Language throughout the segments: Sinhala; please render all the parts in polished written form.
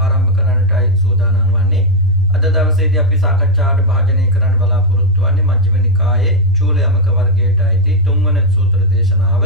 ආරම්භ කරන්නටයි සූදානම් වන්නේ. අද දවසේදී අපි සාකච්ඡාවට භාජනය කරන්න බලාපොරොත්තු වෙන්නේ මජ්ක්‍ධිම නිකායේ චූල යමක වර්ගයට අයිති තුන්වන සූත්‍ර දේශනාව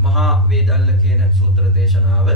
මහා වේදල්ල කියන සූත්‍ර දේශනාව.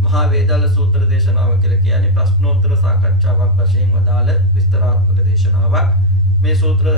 මහා වේදල්ල සූත්‍ර දේශනාව කියලා කියන්නේ ප්‍රශ්නෝත්තර සාකච්ඡාවක් වශයෙන් වදාළ විස්තරාත්මක දේශනාවක්. මේ සූත්‍ර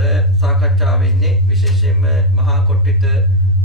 සාකච්ඡාව වෙන්නේ විශේෂයෙන්ම මහා කොට්ටිත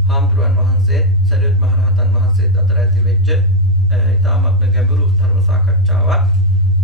හාමුදුරුවන් වහන්සේ සරියුත් මහ රහතන් වහන්සේත් අතර ඇති වෙච්ච ඊටාත්ම ගැඹුරු ධර්ම සාකච්ඡාවක්.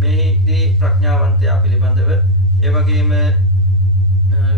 මේදී ප්‍රඥාවන්තයා පිළිබඳව ඒ වගේම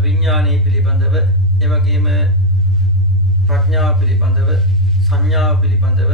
විඥානීය පිළිබඳව ඒ වගේම ප්‍රඥාව පිළිබඳව සංඥාව පිළිබඳව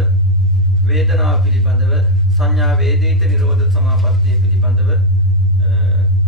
වේදනාව පිළිබඳව සංඥා වේදිත නිරෝධ සමාපත්තිය පිළිබඳව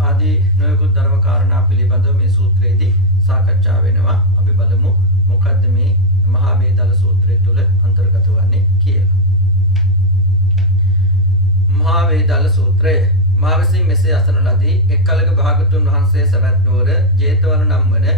ආදී නොයෙකුත් ධර්ම කාරණා පිළිබඳව මේ සූත්‍රයේදී සාකච්ඡා වෙනවා. අපි බලමු මොකද්ද මේ මහා වේදල සූත්‍රය තුළ අන්තර්ගත වන්නේ කියලා. මහා වේදල සූත්‍රය මා විසින් මෙසේ අසන ලදී. එක් කලක භාගතුන් වහන්සේ සවැත් නුවර ජේතවන නම් වන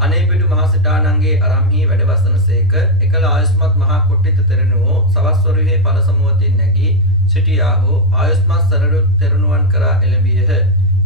අනේපිඩු මහ සිටානන්ගේ අරම්හි වැඩවසනසේක එකල ආයුෂ්මත් මහා කොට්ටිත තෙරණුවෝ සවස්වරුවේ ඵල සමෝතින් නැගී සිටියාහු ආයුෂ්මත් සරියුත් තෙරණුවන් කරා එළඹියහ.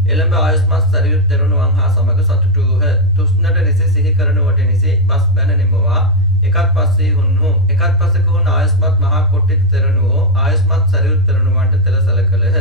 එළඹ ආයුෂ්මත් සරියුත් තෙරණුවන් හා සමග සතුටුවහ. තුස්නට නිසි සිහි කරනුවට නිසි බස් බැන නිමවා එකත් පස්සේ හුන්හු එකත් පසක හුන් ආයුෂ්මත් මහා කොට්ටිත තෙරණුවෝ ආයුෂ්මත් සරියුත් තෙරණුවන්ට තෙලසල කළහ.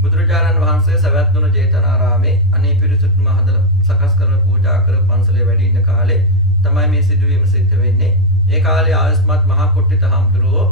බුදුරජාණන් වහන්සේ සවැත් නුවර ජේතවනාරාමේ අනේපිඩු සිටුම හදලා සකස් කරන පූජා කර පන්සලේ වැඩ ඉන්න කාලේ තමයි මේ සිදුවීම සිද්ධ වෙන්නේ. ඒ කාලේ ආයුෂ්මත් මහා කොට්ටිත හාමුදුරුවෝ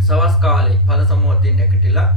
සවස් කාලේ ඵල සමෝතින් නැගිටලා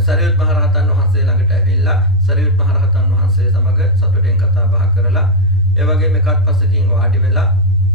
සරියුත් මහ රහතන් වහන්සේ ළඟට ඇවිල්ලා සරියුත් මහ රහතන් වහන්සේ සමග සතුටෙන් කතා බහ කරලා ඒ වගේම එකත් පස්සකින් වාඩි වෙලා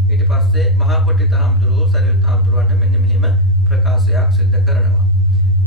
ඊට පස්සේ මහා කොට්ටිත හාමුදුරුවෝ සරියුත් හාමුදුරුවන්ට මෙන්න මෙහිම ප්‍රකාශයක් සිද්ධ කරනවා.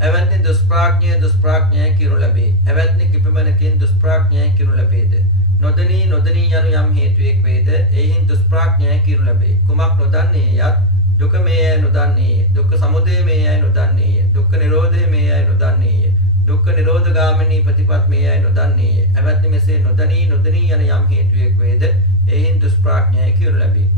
එවත්නි දුෂ්ප්‍රඥය කිරු ලැබේ. එවත්නි කිපමණකින් දුෂ්ප්‍රඥය කිරු ලැබේද? නොදනී යනු යම් හේතුවක් වේද? එයින් දුෂ්ප්‍රඥය කිරු ලැබේ. කුමක් නොදන්නේ යත් දුක මේය නොදන්නේය. දුක්ඛ සමුදය මේය නොදන්නේය. දුක්ඛ නිරෝධය මේය නොදන්නේය. දුක්ඛ නිරෝධ ගාමිනී ප්‍රතිපත් මේය නොදන්නේය. එවත්නි මෙසේ නොදනී යන යම් හේතුවක් වේද? එයින් දුෂ්ප්‍රඥය කිරු ලැබේ.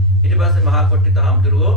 ඊට පස්සේ මහා කොට්ටිත හාමුදුරුවෝ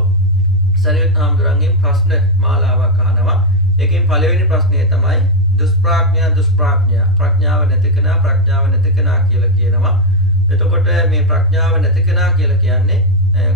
සරියුත් හාමුදුරන්ගෙන් ප්‍රශ්න මාලාවක් අහනවා. ඒකෙන් පළවෙනි ප්‍රශ්නය තමයි ප්‍රඥාව නැති කෙනා කියලා කියනවා. එතකොට මේ ප්‍රඥාව නැති කෙනා කියලා කියන්නේ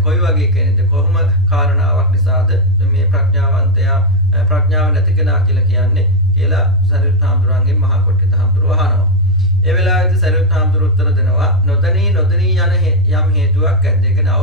කොයි වගේ කෙනෙක්ද? කොහොම කාරණාවක් නිසාද මේ ප්‍රඥාවන්තයා ප්‍රඥාව නැති කෙනා කියලා කියන්නේ කියලා සරියුත් හාමුදුරන්ගෙන් මහා කොට්ටිත හාමුදුරුවෝ අහනවා. ඒ වෙලාවේදී සරියුත් හාමුදුරුවෝ උත්තර දෙනවා නොදනී යන යම් හේතුවක් ඇද්ද? ඒ කියන්නේ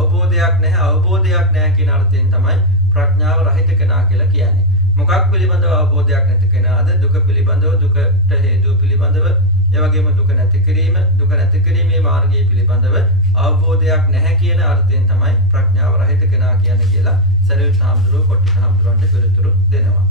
අවබෝධයක් නැහැ කියන අර්ථයෙන් තමයි ප්‍රඥාව රහිත කෙනා කියලා කියන්නේ. මොකක් පිළිබඳව අවබෝධයක් නැති කෙනාද? දුක පිළිබඳව, දුකට හේතුව පිළිබඳව, ඒ වගේම දුක නැති කිරීමේ මාර්ගය පිළිබඳව අවබෝධයක් නැහැ කියන අර්ථයෙන් තමයි ප්‍රඥාව රහිත කෙනා කියන්නේ කියලා සරියුත් හාමුදුරුවෝ කොට්ටිත හාමුදුරන්ට පිළිතුරු දෙනවා.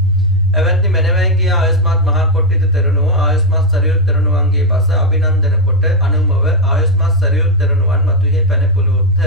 එවත්නි මැනවයි කිය ආයුෂ්මත් මහා කොට්ටිත තෙරණුවෝ ආයුෂ්මත් සරියුත් තෙරණුවන්ගේ බස අභිනන්දන කොට අනුමව ආයුෂ්මත් සරියුත් තෙරණුවන් මතුහි පැනපුලුත්හ.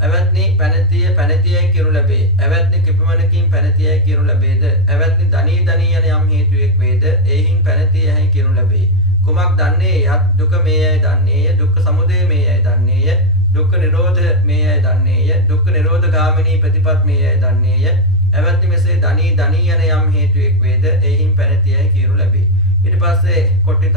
එවත්නි පැනතියයි කිරු ලැබේ. එවත්නි කිපමණකින් පැනතියයි කිරු ලැබේද? එවත්නි දනී යන යම් හේතුවක් වේද? එයින් පැනතියයි කිරු ලැබේ. කුමක් දන්නේ යත් දුක මේයයි දන්නේය. දුක්ඛ සමුදය මේයයි දන්නේය. දුක්ඛ නිරෝධ මේයයි දන්නේය. දුක්ඛ නිරෝධ ගාමිනී ප්‍රතිපත් මේයයි දන්නේය. එවත්නි මෙසේ දනී යන යම් හේතුවක් වේද? එයින් පැනතියයි කිරු ලැබේ. ඊට පස්සේ කොට්ටිත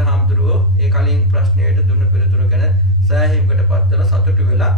හාමුදුරුවෝ ඒ කලින් ප්‍රශ්නයට දුන්න පිළිතුර ගැන සෑහීමකට පත්වලා සතුටු වෙලා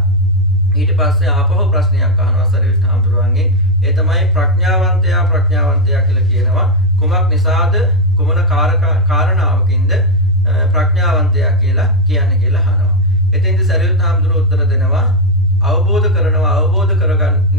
ඊට පස්සේ ආපහු ප්‍රශ්නයක් අහනවා සරියුත් හාමුදුරුවන්ගෙන්. ඒ තමයි ප්‍රඥාවන්තයා කියලා කියනවා. කුමක් නිසාද කුමන කාරණාවකින්ද ප්‍රඥාවන්තයා කියලා කියන්නේ කියලා අහනවා. එතෙන්ද සරියුත් හාමුදුරුවෝ උත්තර දෙනවා අවබෝධ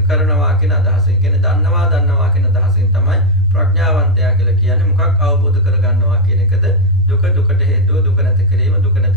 කරනවා කියන අදහසින්. කියන්නේ දන්නවා කියන අදහසින් තමයි ප්‍රඥාවන්තයා කියලා කියන්නේ. මොකක් අවබෝධ කරගන්නවා කියන එකද? දුකට හේතුව, දුක නැති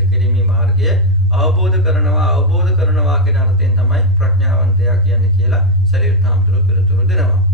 කිරීමේ මාර්ගය අවබෝධ කරනවා කියන අර්ථයෙන් තමයි ප්‍රඥාවන්තයා කියන්නේ කියලා සරියුත් හාමුදුරුවෝ පිළිතුරු දෙනවා.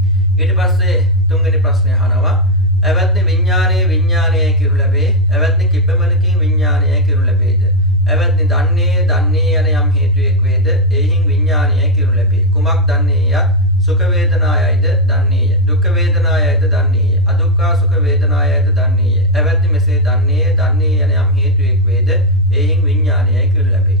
ඊට පස්සේ තුන්වෙනි ප්‍රශ්නය අහනවා එවත්නි විඥානයේ කිරු ලැබේ. එවත්නි කිපමණකින් විඥානයේ කිරු ලැබේද? එවත්නි දන්නේ යන යම් හේතුවක් වේද? එයින් විඥානයේ කිරු ලැබේ. කුමක් දන්නේ යත් සුඛ වේදනායයිද දන්නේය. දුක්ඛ වේදනායයිද දන්නේය. අදුක්ඛ සුඛ වේදනායයිද දන්නේය. එවත්නි මෙසේ දන්නේ යන යම් හේතුවක් වේද? එයින් විඥානයයි කිරු ලැබේ.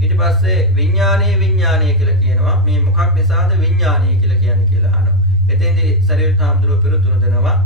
ඊට පස්සේ විඥානය කියලා කියනවා. මේ මොකක් නිසාද විඥානය කියලා කියන්නේ කියලා අහනවා. එතෙන්දී සරියුත් හාමුදුරුවෝ පිළිතුරු දෙනවා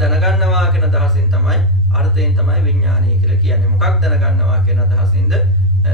දැනගන්නවා කියන අදහසින් තමයි අර්ථයෙන් තමයි විඥානය කියලා කියන්නේ. මොකක් දැනගන්නවා කියන අදහසින්ද?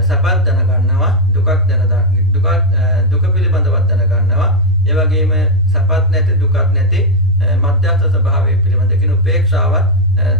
සැපත් දැනගන්නවා, දුක පිළිබඳව දැනගන්නවා. ඒ වගේම සැපත් නැති දුකත් නැති මධ්‍යස්ථ ස්වභාවය පිළිබඳ කියන උපේක්ෂාවත්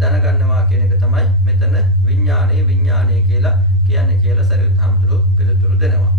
දැනගන්නවා කියන එක තමයි මෙතන විඥානය කියලා කියන්නේ කියලා සරියුත් හාමුදුරුවෝ පිළිතුරු දෙනවා.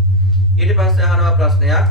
ඊට පස්සේ අහනවා ප්‍රශ්නයක්.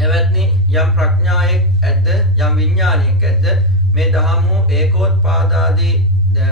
එවත්නි යම් ප්‍රඥාවක් ඇද්ද යම් විඥානයක් ඇද්ද මේ දහමු ඒකෝත්පාදාදී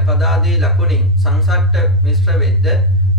පදාදී ලකුණින් සංසට්ඨ මිශ්‍ර වෙද්ද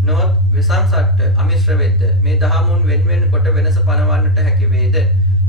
නොත් විසංසට්ඨ අමිශ්‍ර වෙද්ද මේ දහමුන් වෙන කොට වෙනස පනවන්නට හැකි වේද?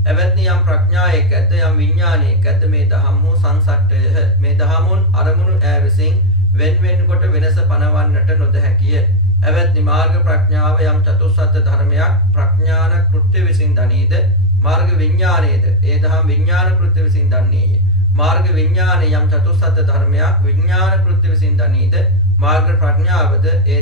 එවත්නි යම් ප්‍රඥාවක් ඇද්ද යම් විඥානයක් ඇද්ද මේ දහමු සංසට්ඨය මේ දහමුන් අරමුණු ඈ වෙන් කොට වෙනස පනවන්නට නොදැහැකිය. එවත්නි මාර්ග ප්‍රඥාව යම් චතුස්සත්ත්‍ය ධර්මයක් ප්‍රඥාන කෘත්‍ය විසින් දනීද මාර්ග විඥානයේද ඒ දහම් විඥාන කෘත්‍ය විසින් දන්නේය. මාර්ග විඥානය යම් චතුස්සත්ත්‍ය ධර්මයක් විඥාන කෘත්‍ය විසින් දනීද මාර්ග ප්‍රඥාවද ඒ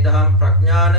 දහම් ප්‍රඥාන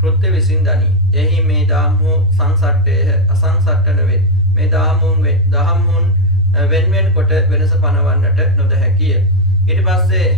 කෘත්‍ය විසින් දනී. එහි මේ දහම්හු සංසට්ඨය අසංසට්ඨ නොවේ. මේ දහම්හුන් වෙන් කොට වෙනස පනවන්නට නොදැහැකිය. ඊට පස්සේ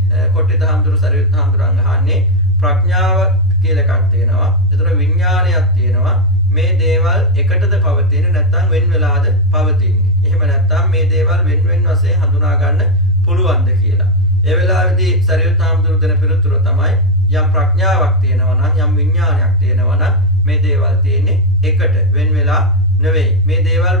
කොට්ටිත හාමුදුරු සරියුත් හාමුදුරන් අහන්නේ ප්‍රඥාව කියලා එකක් තියෙනවා. ඒතර විඥානයක් තියෙනවා. මේ දේවල් එකටද පවතින්නේ නැත්නම් වෙන් වෙලාද පවතින්නේ? එහෙම නැත්නම් මේ දේවල් වෙන් වශයෙන් හඳුනා ගන්න පුළුවන්ද කියලා. ඒ වෙලාවේදී සරියුත් හාමුදුරු දෙන පිළිතුර තමයි යම් ප්‍රඥාවක් තියෙනවා නම් යම් විඥානයක් තියෙනවා නම් මේ දේවල් තියෙන්නේ එකට වෙන් වෙලා නෙවෙයි. මේ දේවල්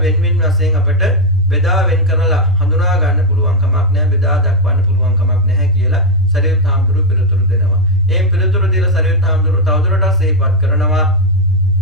වෙන් වශයෙන් අපිට බෙදා වෙන් කරලා හඳුනා ගන්න පුළුවන් කමක් නැහැ, බෙදා දක්වන්න පුළුවන් කමක් නැහැ කියලා සරියුත් හාමුදුරු පිළිතුරු දෙනවා. ඒ පිළිතුරු දීලා සරියුත් හාමුදුරු තවදුරටත් සිහිපත් කරනවා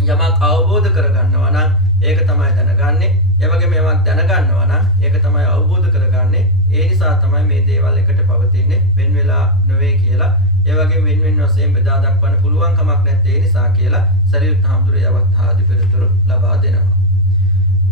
යමක් අවබෝධ කරගන්නවා නම් ඒක තමයි දැනගන්නේ. ඒ වගේම යමක් දැනගන්නවා නම් ඒක තමයි අවබෝධ කරගන්නේ. ඒ නිසා තමයි මේ දේවල් එකට පවතින්නේ වෙන් වෙලා නෙවෙයි කියලා. ඒ වගේම වෙන් වශයෙන් බෙදා දක්වන්න පුළුවන් කමක් නැත්තේ ඒ නිසා කියලා සරියුත් හාමුදුරු යවත්හාදී පිළිතුරු ලබා දෙනවා.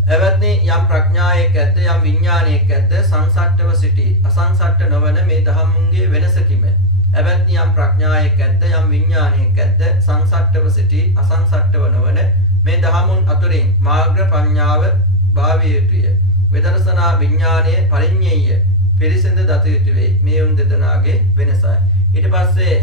එවත්නි යම් ප්‍රඥාවක් ඇද්ද යම් විඥානයක් ඇද්ද සංසට්ඨව සිටී අසංසට්ඨ නොවන මේ දහමුන්ගේ වෙනස කිම? එවත්නි යම් ප්‍රඥාවක් ඇද්ද යම් විඥානයක් ඇද්ද සංසට්ඨව සිටී අසංසට්ඨව නොවන මේ දහමුන් අතුරින් මාර්ග ප්‍රඥාව භාවිය යුතුය. විදර්ශනා විඥානයේ පරිඤ්ඤය පිරිසිදු දත යුතු වේ. මේ උන් දෙදෙනාගේ වෙනසයි. ඊට පස්සේ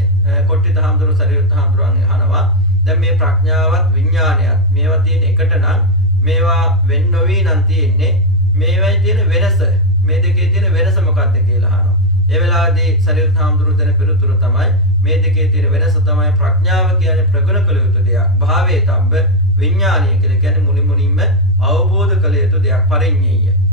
කොට්ටිත හාමුදුරු සරියුත් හාමුදුරුවන් අහනවා දැන් මේ ප්‍රඥාවත් විඥානයත් මේවා තියෙන එකට නම් මේවා වෙන් නොවි නම් තියෙන්නේ මේවයි තියෙන වෙනස මේ දෙකේ තියෙන වෙනස මොකක්ද කියලා අහනවා. ඒ වෙලාවේදී සරියුත් හාමුදුරුවෝ දෙන පිළිතුර තමයි මේ දෙකේ තියෙන වෙනස තමයි ප්‍රඥාව කියන්නේ ප්‍රගුණ කළ යුතු දෙයක්. භාවයේ තබ්බ විඥානය කියලා කියන්නේ මුලින්ම අවබෝධ කළ යුතු දෙයක් පරිඤ්ඤය.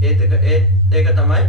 ඒක තමයි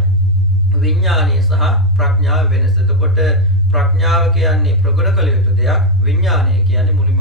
විඥානය සහ ප්‍රඥාව වෙනස. එතකොට ප්‍රඥාව කියන්නේ ප්‍රගුණ කළ යුතු දෙයක්, විඥානය කියන්නේ මුලින්ම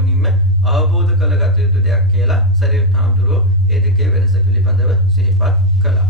අවබෝධ කරගත යුතු දෙයක් කියලා සරියුත් හාමුදුරුවෝ ඒ දෙකේ වෙනස පිළිබඳව සිහිපත් කළා.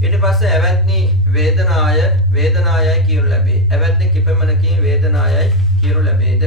ඊට පස්සේ එවත්නි වේදනායයි කියනු ලැබේ. එවත්නි කිපමණකින් වේදනායයි කියනු ලැබේද?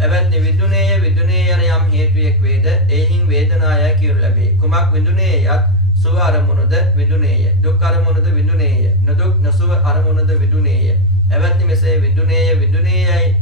එවත්නි විදුනේය යන යම් හේතුයක් වේද එයින් වේදනායයි කියනු ලැබේ. කුමක් විදුනේයත් සුව අරමුණද විදුනේය. දුක් අරමුණද විදුනේය. නොදුක් නොසුව අරමුණද විදුනේය. එවත්නි මෙසේ විදුනේයයි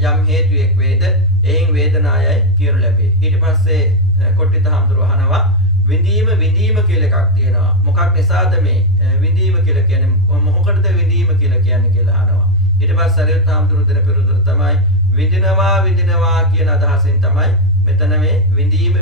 යම් හේතුවක් වේද එයින් වේදනායයි කියනු ලැබේ. ඊට පස්සේ කොට්ටිත හාමුදුරුවෝ අහනවා විඳීම කියලා එකක් තියෙනවා. මොකක් නිසාද මේ විඳීම කියලා කියන්නේ? මොකකටද විඳීම කියලා කියන්නේ කියලා අහනවා. ඊට පස්සේ සරියුත් හාමුදුරුවෝ දෙන පිළිතුර තමයි විඳිනවා කියන අදහසෙන් තමයි මෙතන මේ විඳීම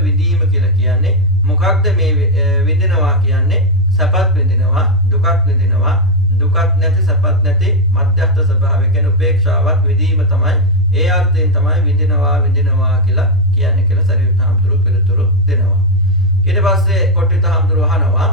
කියලා කියන්නේ. මොකක්ද මේ විඳිනවා කියන්නේ? සැපත් විඳිනවා, දුකත් විඳිනවා, දුකත් නැති සැපත් නැති මධ්‍යස්ථ ස්වභාවය කියන්නේ උපේක්ෂාවත් විඳීම තමයි. ඒ අර්ථයෙන් තමයි විඳිනවා කියලා කියන්නේ කියලා සරියුත් හාමුදුරුවෝ පිළිතුරු දෙනවා. ඊට පස්සේ කොට්ටිත හාමුදුරුවෝ අහනවා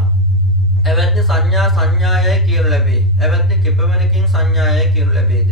එවත්නි සංඥායයි කියනු ලැබේ. එවත්නි කිපමණකින් සංඥායයි කියනු ලැබේද?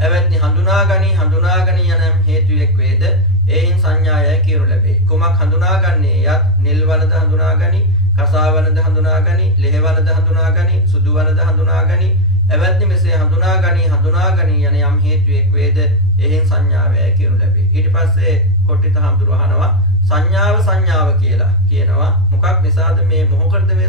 එවත්නි හඳුනාගනි යන හේතුයක් වේද එයින් සංඥායයි කියනු ලැබේ. කුමක් හඳුනාගන්නේ? යත් නිල්වනද හඳුනාගනි, කසාවනද හඳුනාගනි, ලෙහෙවනද හඳුනාගනි, සුදුවනද හඳුනාගනි. එවත්නි මෙසේ හඳුනාගනි යන යම් හේතුවක් වේද එයින් සංඥාවයි කියනු ලැබේ. ඊට පස්සේ කොට්ටිත හාමුදුරුවෝ අහනවා සංඥාව කියලා කියනවා. මොකක් නිසාද මේ මොහොකටද මේ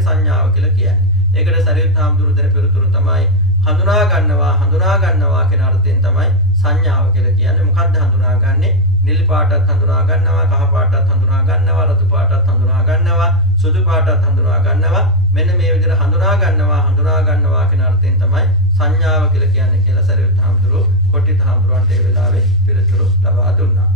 සංඥාව කියලා කියන්නේ? ඒකට සරියුත් හාමුදුරුවෝ දෙන පිළිතුර තමයි හඳුනා ගන්නවා කියන අර්ථයෙන් තමයි සංඥාව කියලා කියන්නේ. මොකක්ද හඳුනාගන්නේ? නිල් පාටත් හඳුනා ගන්නවා, කහ පාටත් හඳුනා ගන්නවා, රතු පාටත් හඳුනා ගන්නවා, සුදු පාටත් හඳුනා ගන්නවා. මෙන්න මේ විදිහට හඳුනා ගන්නවා කියන අර්ථයෙන් තමයි සංඥාව කියලා කියන්නේ කියලා සරියුත් හාමුදුරුවෝ කොට්ටිත හාමුදුරුවන්ට ඒ වෙලාවේ පිළිතුරු ලබා දුන්නා.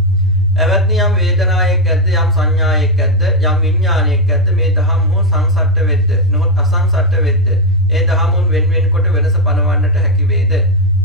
එවත්නි යම් වේදනාවක් ඇද්ද, යම් සංඥාවක් ඇද්ද, යම් විඥානයක් ඇද්ද, මේ දහම් හෝ සංසට්ඨ වෙද්ද, නොහොත් අසංසට්ඨ වෙද්ද, ඒ දහමුන් වෙන කොට වෙනස පනවන්නට හැකි වේද?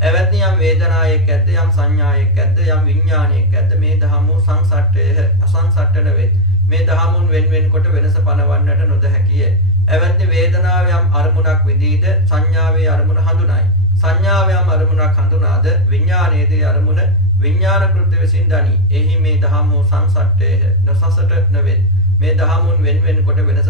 එවත්නි යම් වේදනාවක් ඇද්ද, යම් සංඥාවක් ඇද්ද, යම් විඥානයක් ඇද්ද, මේ දහම් හෝ සංසට්ඨය අසංසට්ඨ වෙද්ද, මේ දහමුන් වෙන කොට වෙනස පනවන්නට නොදැහැකිය. එවත්නි වේදනාව යම් අරමුණක් විදීද, සංඥාවේ අරමුණ හඳුනායි. සංඥාව යම් අරමුණක් හඳුනාද, විඥානයේදී අරමුණ විඥාන කෘත්‍ය විසින් දනි. එහි මේ දහම් වූ සංසට්ඨය නොසසට නොවේ. මේ දහමුන් වෙන කොට වෙනස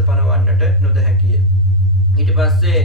පනවන්නට නොදැහැකිය. ඊට පස්සේ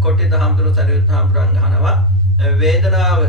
කොට්ටිත හාමුදුරුවෝ සරියුත් හාමුදුරන් අහනවා වේදනාව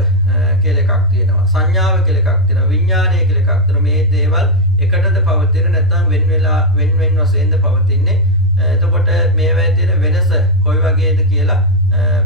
කියලා එකක් තියෙනවා, සංඥාව කියලා එකක් තියෙනවා, විඥානය කියලා එකක් තියෙනවා. මේ දේවල් එකටද පවතින නැත්නම් වෙන වශයෙන්ද පවතින්නේ? එතකොට මේවායේ තියෙන වෙනස කොයි වගේද කියලා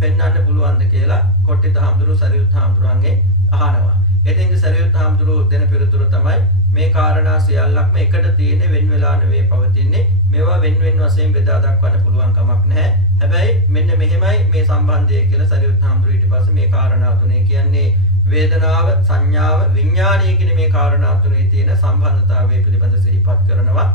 පෙන්වන්න පුළුවන්ද කියලා කොට්ටිත හාමුදුරුවෝ සරියුත් හාමුදුරන්ගෙන් අහනවා. එතෙන්ද සරියුත් හාමුදුරුවෝ දෙන පිළිතුර තමයි මේ කාරණා සියල්ලක්ම එකට තියෙන වෙන වෙලා නෙවෙයි පවතින්නේ. මේවා වෙන වශයෙන් බෙදා දක්වන්න පුළුවන් කමක් නැහැ. හැබැයි මෙන්න මෙහෙමයි මේ සම්බන්ධය කියලා සරියුත් හාමුදුරුවෝ ඊට පස්සේ මේ කාරණා තුනේ කියන්නේ වේදනාව, සංඥාව, විඥානය කියන මේ කාරණා තුනේ තියෙන සම්බන්ධතාවය පිළිබඳ සිහිපත් කරනවා.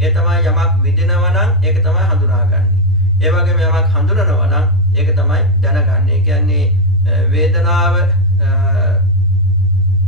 ඒ තමයි යමක් විඳිනවා නම් ඒක තමයි හඳුනාගන්නේ. ඒ වගේම යමක් හඳුනනවා නම් ඒක තමයි දැනගන්නේ. ඒ කියන්නේ වේදනාව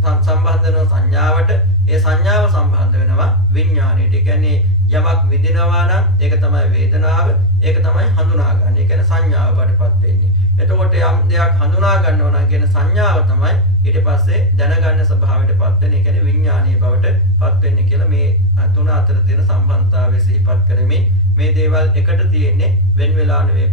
සම්බන්ධ වෙන සංඥාවට, ඒ සංඥාව සම්බන්ධ වෙනවා විඥාණයට. ඒ කියන්නේ යමක් විඳිනවා නම් ඒක තමයි වේදනාව, ඒක තමයි හඳුනාගන්නේ. ඒ කියන්නේ සංඥාව බඩපත් වෙන්නේ. එතකොට යම් දෙයක් හඳුනා ගන්නවා නම් කියන සංඥාව තමයි ඊට පස්සේ දැනගන්න ස්වභාවයටපත් වෙන්නේ. ඒ කියන්නේ විඥානීය බවටපත් වෙන්නේ කියලා මේ තුන අතර තියෙන සම්බන්ධතාවය සිහිපත් කරමින් මේ දේවල් එකට තියෙන්නේ වෙන වෙලා නෙවෙයි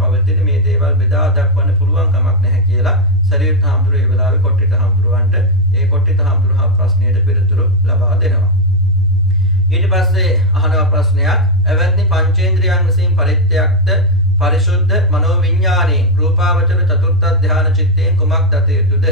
පවතින. මේ දේවල් බෙදා දක්වන්න පුළුවන් කමක් නැහැ කියලා සරියුත් හාමුදුරුවෝ ඒ වෙලාවේ කොට්ටිත හාමුදුරුවන්ට ඒ කොට්ටිත හාමුදුරුවෝ ප්‍රශ්නයට පිළිතුරු ලබා දෙනවා. ඊට පස්සේ අහනවා ප්‍රශ්නයක්, එවත්නි පංචේන්ද්‍රයන් විසින් පරිත්‍යාග්ත පරිශුද්ධ මනෝවිඥාණයෙන් රූපාවචර චතුර්ථ ධාන චිත්තයෙන් කුමක් දත යුතුද?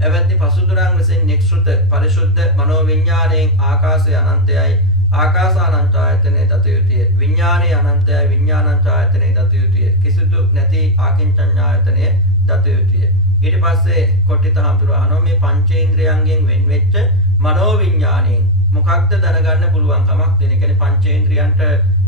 එවත්නි පසුදුරන් විසින් නික්ෂෘත පරිශුද්ධ මනෝවිඥාණයෙන් ආකාශය අනන්තයයි, ආකාසානන්ත ආයතනයේ දත යුතුය. විඥානයේ අනන්තයයි, විඥානන්ත ආයතනයේ දත යුතුය. කිසිදු නැති ආකින්චඤ්ඤායතනයේ දත යුතුය. ඊට පස්සේ කොට්ටිත හාමුදුරුවෝ අහනවා මේ පංචේන්ද්‍රයන්ගෙන් වෙන් වෙච්ච මනෝවිඥාණයෙන් මොකක්ද දැනගන්න පුළුවන් කමක් දෙන? කියන්නේ පංචේන්ද්‍රයන්ට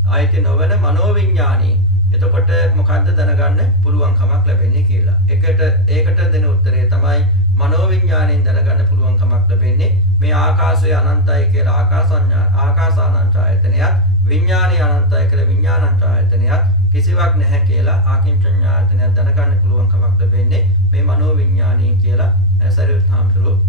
ආයත නොවන මනෝවිඥාණයෙන් එතකොට මොකක්ද දැනගන්න පුළුවන් කමක් ලැබෙන්නේ කියලා. ඒකට දෙන උත්තරය තමයි මනෝවිඥාණයෙන් දැනගන්න පුළුවන් කමක් ලැබෙන්නේ මේ ආකාශය අනන්තයි කියලා ආකාසානන්ත ආයතනයත්, විඥානය අනන්තයි කියලා විඥානන්ත ආයතනයත් කිසිවක් නැහැ කියලා ආකින්චඤ්ඤායතනයක් දැනගන්න පුළුවන් කමක් ලැබෙන්නේ මේ මනෝවිඥාණයෙන් කියලා සරියුත් හාමුදුරුවෝ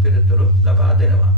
පිළිතුරු ලබා දෙනවා.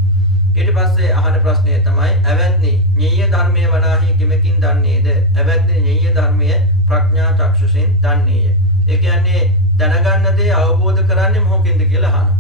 ඊට පස්සේ අහන ප්‍රශ්නය තමයි එවත්නි ඤෙය්‍ය ධර්මයේ වනාහි කිමකින් දන්නේද? එවත්නි ඤෙය්‍ය ධර්මයේ ප්‍රඥා චක්ෂුෂෙන් දන්නේය. ඒ කියන්නේ දැනගන්න දේ අවබෝධ කරන්නේ මොකකින්ද කියලා අහනවා.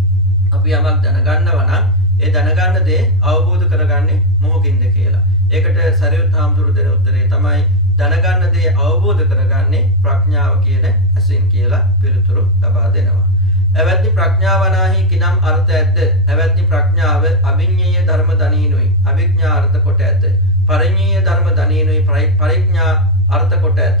අපි යමක් දැනගන්නවා නම් ඒ දැනගන්න දේ අවබෝධ කරගන්නේ මොකකින්ද කියලා. ඒකට සරියුත් හාමුදුරුවෝ දෙන උත්තරේ තමයි දැනගන්න දේ අවබෝධ කරගන්නේ ප්‍රඥාව කියන ඇසින් කියලා පිළිතුරු ලබා දෙනවා. එවත්නි ප්‍රඥාවනාහි කිනම් අර්ථ ඇද්ද? එවත්නි ප්‍රඥාව අභිඤ්ඤේය ධර්ම දනීනුයි අභිඥා අර්ථ කොට ඇත. පරිඤ්ඤේය ධර්ම දනීනුයි පරිඥා අර්ථ කොට ඇත.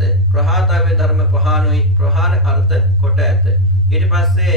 ප්‍රහාතව්‍ය ධර්ම ප්‍රහානුයි ප්‍රහාන අර්ථ කොට ඇත. ඊට පස්සේ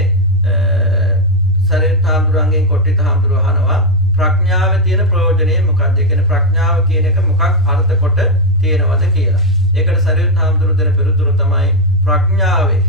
සරියුත් හාමුදුරන්ගෙන් කොට්ටිත හාමුදුරුවෝ අහනවා ප්‍රඥාවේ තියෙන ප්‍රයෝජනය මොකක්ද? ඒ කියන්නේ ප්‍රඥාව කියන එක මොකක් අර්ථ කොට තියෙනවද කියලා. ඒකට සරියුත් හාමුදුරුවෝ දෙන පිළිතුර තමයි ප්‍රඥාවේ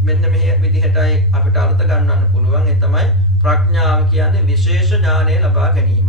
මෙන්න මේ විදිහටයි අපිට අර්ථ ගන්නන්න පුළුවන්. ඒ තමයි ප්‍රඥාව කියන්නේ විශේෂ ඥානය ලබා ගැනීම.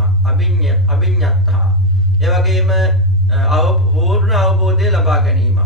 අභිඤ්ඤත්තහ. ඒ වගේම පූර්ණ අවබෝධය ලබා ගැනීම.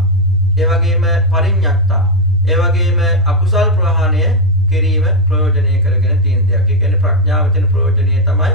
ඒ වගේම පරිඤ්ඤත්තා. ඒ වගේම අකුසල් ප්‍රහාණය කිරීම ප්‍රයෝජනීය කරගෙන තියෙන දෙයක්. ඒ කියන්නේ ප්‍රඥාව තියෙන ප්‍රයෝජනීය තමයි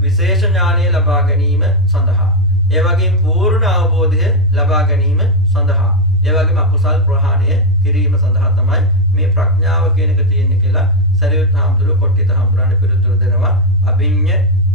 විශේෂ ඥානය ලබා ගැනීම සඳහා. ඒ වගේම පූර්ණ අවබෝධය ලබා ගැනීම සඳහා. ඒ වගේම අකුසල් ප්‍රහාණය කිරීම සඳහා තමයි මේ ප්‍රඥාව කියන එක තියෙන්නේ කියලා සරියුත් හාමුදුරුවෝ කොට්ටිත හාමුදුරන්ට පිළිතුරු දෙනවා. අභිඤ්ඤ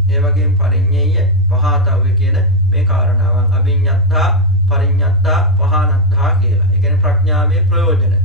ඒ වගේම පරිඤ්ඤය පහතව්‍ය කියන මේ කාරණාවන් අභිඤ්ඤත්තා පරිඤ්ඤත්තා පහනත්තා කියලා. ඒ කියන්නේ ප්‍රඥාවේ ප්‍රයෝජන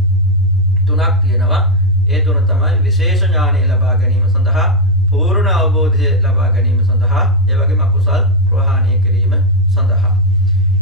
තුනක් තියෙනවා. ඒ තුන තමයි විශේෂ ඥානය ලබා ගැනීම සඳහා පූර්ණ අවබෝධය ලබා ගැනීම සඳහා ඒ වගේම අකුසල් ප්‍රහාණය කිරීම සඳහා.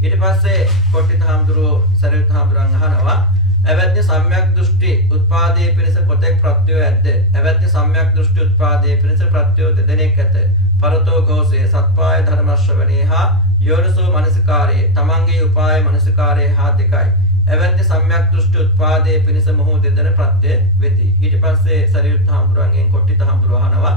ඊට පස්සේ කොට්ටිත හාමුදුරුවෝ සරියුත් හාමුදුරන් අහනවා එවැත්නි සම්‍යක් දෘෂ්ටි උත්පාදයේ පිණිස කොතෙක් ප්‍රත්‍යය ඇද්ද? එවැත්නි සම්‍යක් දෘෂ්ටි උත්පාදයේ පිණිස ප්‍රත්‍යය දෙදෙනෙක් ඇත. පරතෝ ഘോഷයේ සත්පාය ධර්ම ශ්‍රවණේ හා යෝනිසෝ මනසිකාරයේ තමන්ගේ උපාය මනසිකාරයේ හා දෙකයි. එවැත්නි සම්‍යක් දෘෂ්ටි උත්පාදයේ පිණිස මොහු දෙදෙන ප්‍රත්‍යය වෙති. ඊට පස්සේ සරියුත් හාමුදුරන්ගෙන් කොට්ටිත හාමුදුරුවෝ අහනවා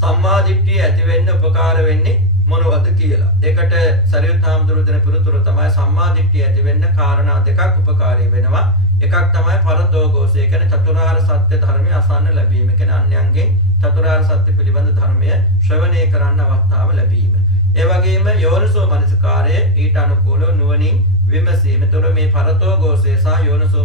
සම්මා දිට්ඨිය ඇති වෙන්න උපකාර වෙන්නේ මොනවද කියලා. ඒකට සරියුත් හාමුදුරුවෝ දෙන පිළිතුර තමයි සම්මා දිට්ඨිය ඇති වෙන්න කාරණා දෙකක් උපකාරී වෙනවා. එකක් තමයි පරතෝ ഘോෂය කියන්නේ චතුරාර්ය සත්‍ය ධර්මය අසන්න ලැබීම. කියන්නේ අන්‍යයන්ගෙන් චතුරාර්ය සත්‍ය පිළිබඳ ධර්මය ශ්‍රවණය කරන්න අවස්ථාව ලැබීම. ඒ වගේම යෝනිසෝ මනසිකාරය ඊට අනුකූලව නුවණින් විමසීම. ඒතර මේ පරතෝ ഘോෂය සහ යෝනිසෝ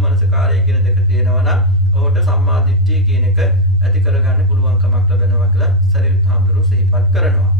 මනසිකාරය කියන දෙක තියෙනවා නම් ඔහුට සම්මා දිට්ඨිය කියන එක ඇති කරගන්න පුළුවන්කමක් ලැබෙනවා කියලා සරියුත් හාමුදුරුවෝ සිහිපත් කරනවා.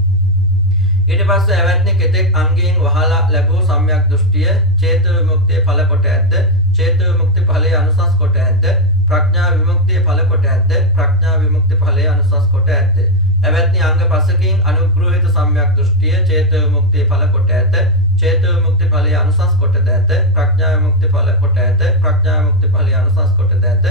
ඊට පස්සේ එවැත්නි කෙතෙක් අංගයෙන් වහලා ලැබූ සම්‍යක් දෘෂ්ටිය චේතෝ විමුක්තිය ඵල කොට ඇද්ද? චේතෝ විමුක්ති ඵලයේ අනුසස් කොට ඇද්ද? ප්‍රඥා විමුක්තිය ඵල කොට ඇද්ද? ප්‍රඥා විමුක්ති ඵලයේ අනුසස් කොට ඇද්ද? එවැත්නි අංග පසකින් අනුග්‍රහිත සම්‍යක් දෘෂ්ටිය චේතෝ විමුක්තිය ඵල කොට ඇත. චේතෝ විමුක්ති ඵලයේ අනුසස් කොටද ඇත. ප්‍රඥා විමුක්ති ඵල කොට ඇත. ප්‍රඥා විමුක්ති ඵලයේ අනුසස් කොටද ඇත.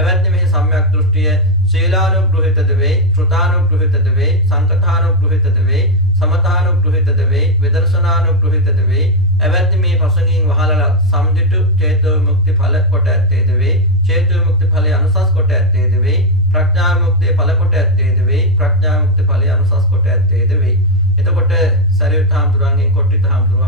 එවැත්නි මේ සම්‍යක් දෘෂ්ටිය ශීලානුග්‍රහිතද වේ, ශ්‍රුතානුග්‍රහිතද වේ, සංකතානුග්‍රහිතද වේ, සමතානුග්‍රහිතද වේ, විදර්ශනානුග්‍රහිතද වේ. එවැත්නි මේ පසකින් වහලලා සම්දිටු චේතෝ විමුක්ති ඵල කොට ඇත්තේද වේ, චේතෝ විමුක්ති ඵලයේ අනුසස් කොට ඇත්තේද වේ, ප්‍රඥා විමුක්තිය ඵල කොට ඇත්තේද වේ, ප්‍රඥා විමුක්ති ඵලයේ අනුසස් කොට ඇත්තේද වේ. එතකොට සරියුත් හාමුදුරන්ගෙන් කොට්ටිත හාමුදුරුවෝ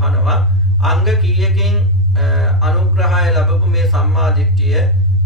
අහනවා අංග කීයකින් අනුග්‍රහය ලැබපු මේ සම්මා දිට්ඨිය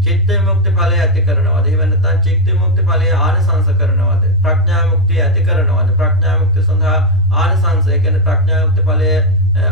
චිත්ත විමුක්ති ඵලය ඇති කරනවද? එහෙම නැත්නම් චිත්ත විමුක්ති ඵලය ආනිසංස කරනවද? ප්‍රඥා විමුක්තිය ඇති කරනවද? ප්‍රඥා විමුක්තිය සඳහා ආනිසංස ඒ කියන්නේ ප්‍රඥා විමුක්ති ඵලය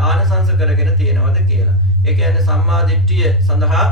ආනිසංස කරගෙන තියෙනවද කියලා. ඒ කියන්නේ සම්මා දිට්ඨිය සඳහා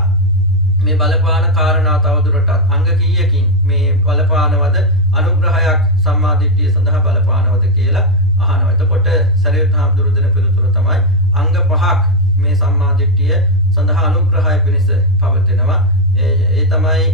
මේ බලපාන කාරණා තවදුරටත් අංග කීයකින් මේ බලපානවද? අනුග්‍රහයක් සම්මා දිට්ඨිය සඳහා බලපානවද කියලා අහනවා. එතකොට සරියුත් හාමුදුරුවෝ දෙන පිළිතුර තමයි අංග 5ක් මේ සම්මා දිට්ඨිය සඳහා අනුග්‍රහය පිණිස පවතිනවා. ඒ තමයි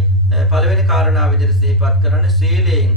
පළවෙනි කාරණාව විදිහට සිහිපත් කරන්නේ සීලයෙන්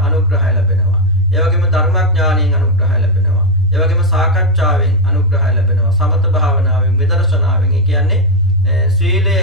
අනුග්‍රහය ලැබෙනවා. ඒ වගේම ධර්මඥානයෙන් අනුග්‍රහය ලැබෙනවා. ඒ වගේම සාකච්ඡාවෙන් අනුග්‍රහය ලැබෙනවා. සමත භාවනාවෙන්, විදර්ශනාවෙන්. ඒ කියන්නේ සීලය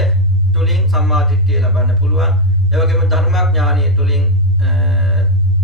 තුලින් සම්මා දිට්ඨිය ලබන්න පුළුවන්. ඒ වගේම ධර්මඥානය තුලින්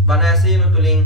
බණ ඇසීම තුලින්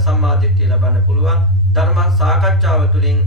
සම්මා දිට්ඨිය ලබන්න පුළුවන්. ධර්ම සාකච්ඡාව තුලින්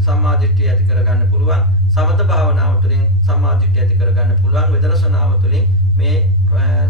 සම්මා දිට්ඨිය ඇති කරගන්න පුළුවන්. සමත භාවනාව තුළින් සම්මා දිට්ඨිය ඇති කරගන්න පුළුවන්. විදර්ශනාව තුළින් මේ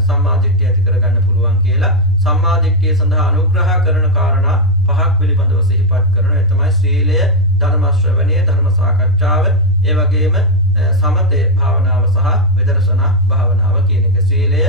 සම්මා දිට්ඨිය ඇති කරගන්න පුළුවන් කියලා සම්මා දිට්ඨිය සඳහා අනුග්‍රහ කරන කාරණා 5ක් පිළිබඳව සිහිපත් කරනවා. ඒ තමයි සීලය, ධර්ම ශ්‍රවණය, ධර්ම සාකච්ඡාව, ඒ වගේම සමතේ භාවනාව සහ විදර්ශනා භාවනාව කියන එක. සීලය,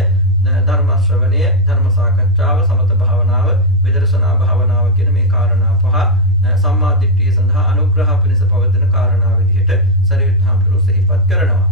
ධර්ම ශ්‍රවණය, ධර්ම සාකච්ඡාව, සමත භාවනාව, විදර්ශනා භාවනාව කියන මේ කාරණා 5 සම්මා දිට්ඨිය සඳහා අනුග්‍රහ පිණිස පවතින කාරණා විදිහට සරියුත් හාමුදුරුවෝ සිහිපත් කරනවා.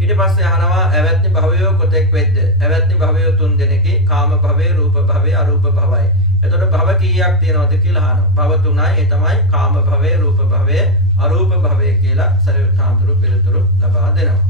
ඊට පස්සේ අහනවා එවැත්නි භවය කොතෙක් වෙද්ද? එවැත්නි භවය 3 දෙනෙකි. කාම භවය, රූප භවය, අරූප භවය. එතකොට භව කීයක් තියෙනවද කියලා අහනවා. භව 3යි. ඒ තමයි කාම භවය, රූප භවය, අරූප භවය කියලා සරියුත් හාමුදුරුවෝ පිළිතුරු ලබා දෙනවා.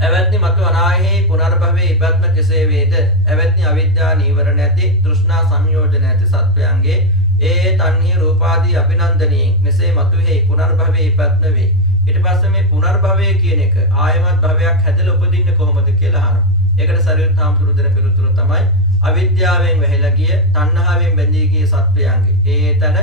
එවැත්නි මතු අනායෙහි පුනර්භවයේ ඉපත්ම කෙසේ වේද? එවැත්නි අවිද්‍යා නීවරණ ඇති, තෘෂ්ණා සංයෝජන ඇති සත්වයන්ගේ ඒ තණ්හි රූපාදී අභිනන්දනයෙන් මෙසේ මතුෙහි පුනර්භවයේ ඉපත්ම වේ. ඊට පස්සේ මේ පුනර්භවය කියන එක ආයමත් භවයක් හැදලා උපදින්නේ කොහොමද කියලා අහනවා. ඒකට සරියුත් හාමුදුරුවෝ දෙන පිළිතුර තමයි අවිද්‍යාවෙන් වැහිලා ගිය, තණ්හාවෙන් බැඳී ගිය සත්වයන්ගේ ඒ තන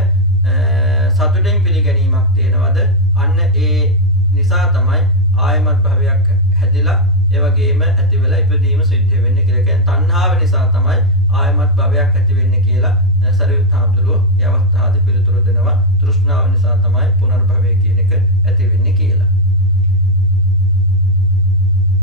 සතුටෙන් පිළිගැනීමක් තියෙනවද? අන්න ඒ නිසා තමයි ආයමත් භවයක් හැදිලා ඒ වගේම ඇති වෙලා ඉපදීම සිද්ධ වෙන්නේ කියලා. කියන්නේ තණ්හාව නිසා තමයි ආයමත් භවයක් ඇති වෙන්නේ කියලා සරියුත් හාමුදුරුවෝ මේ අවස්ථාවේ පිළිතුරු දෙනවා. තෘෂ්ණාව නිසා තමයි පුනර්භවය කියන එක ඇති වෙන්නේ කියලා.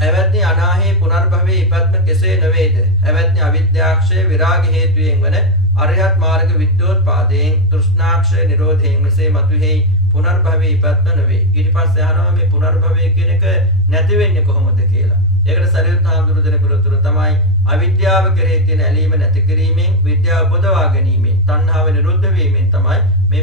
එවැත්නි අනාහේ පුනර්භවයේ ඉපත්ම කෙසේ නොවේද? එවැත්නි අවිද්‍යාක්ෂය විරාග හේතුයෙන් වන අරිහත් මාර්ග විද්‍යෝත්පාදයෙන් තෘෂ්ණාක්ෂය නිරෝධයෙන් මෙසේ මතුෙහි පුනර්භවයේ ඉපත්ම නොවේ. ඊට පස්සේ අහනවා මේ පුනර්භවය කියන එක නැති වෙන්නේ කොහොමද කියලා. ඒකට සරියුත් හාමුදුරුවෝ දෙන පිළිතුර තමයි අවිද්‍යාව කෙරෙහි තියෙන ඇලීම නැති කිරීමෙන්, විද්‍යාව උපදවා ගැනීමෙන්, තණ්හාව නිරුද්ධ වීමෙන් තමයි මේ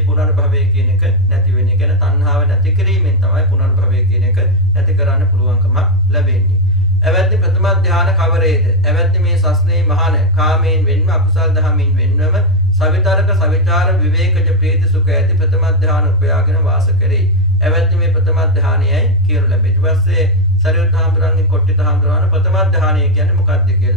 පුනර්භවය කියන එක නැති වෙන්නේ. කියන්නේ තණ්හාව නැති කිරීමෙන් තමයි පුනර්භවය කියන එක නැති කරන්න පුළුවන්කම ලැබෙන්නේ. එවත්නි ප්‍රථම ධාන කවරේද? එවත්නි මේ සස්නේ මහාන කාමයෙන් වෙන්ව අකුසල් දහමින් වෙන්වම සවිතරක සවිචාර විවේකජ ප්‍රීති සුඛ ඇති ප්‍රථම ධාන උපයාගෙන වාස කරේ. එවත්නි මේ ප්‍රථම ධානයයි කියනු ලැබේ. ඊට පස්සේ සරියුත් හාමුදුරන්ගේ කොට්ටිත හාමුදුරන් ප්‍රථම ධානය කියන්නේ මොකක්ද කියලා.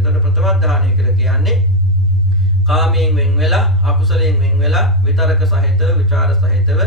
එතකොට ප්‍රථම ධානය කියලා කියන්නේ කාමයෙන් වෙන් වෙලා අකුසලයෙන් වෙන් වෙලා විතරක සහිතව විචාර සහිතව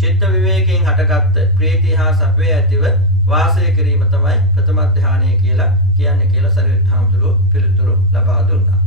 චිත්ත විවේකයෙන් හටගත් ප්‍රීතිය හා සපේ ඇතිව වාසය කිරීම තමයි ප්‍රථම ධානය කියලා කියන්නේ කියලා සරියුත් හාමුදුරුවෝ පිළිතුරු ලබා දුන්නා.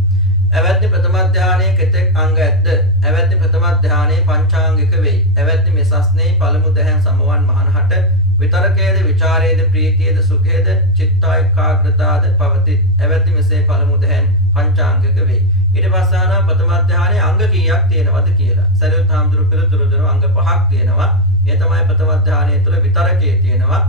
එවත්නි ප්‍රථම ධානයේ කෙතෙක් අංග ඇද්ද? එවත්නි ප්‍රථම ධානයේ පංචාංගික වෙයි. එවත්නි මේ සස්නේ පළමු දහයන් සමවන් මහනහට විතරකයේද විචාරයේද ප්‍රීතියේද සුඛයේද චිත්තායකාග්‍රතාද පවති. එවත්නි මෙසේ පළමු දහයන් පංචාංගික වෙයි. ඊට පස්සේ ආන ප්‍රථම ධානයේ අංග කීයක් තියෙනවද කියලා. සරියුත් හාමුදුරුවෝ පිළිතුරු දෙනවා අංග 5ක් තියෙනවා. ඒ තමයි ප්‍රථම ධානයේ තුල විතරකයේ තියෙනවා,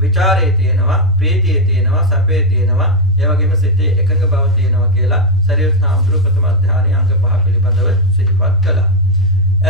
විචාරයේ තියෙනවා, ප්‍රීතියේ තියෙනවා, සැපේ තියෙනවා, ඒ වගේම සිතේ එකඟ බව තියෙනවා කියලා සරියුත් හාමුදුරුවෝ ප්‍රථම ධානයේ අංග 5 පිළිබඳව සිහිපත් කළා.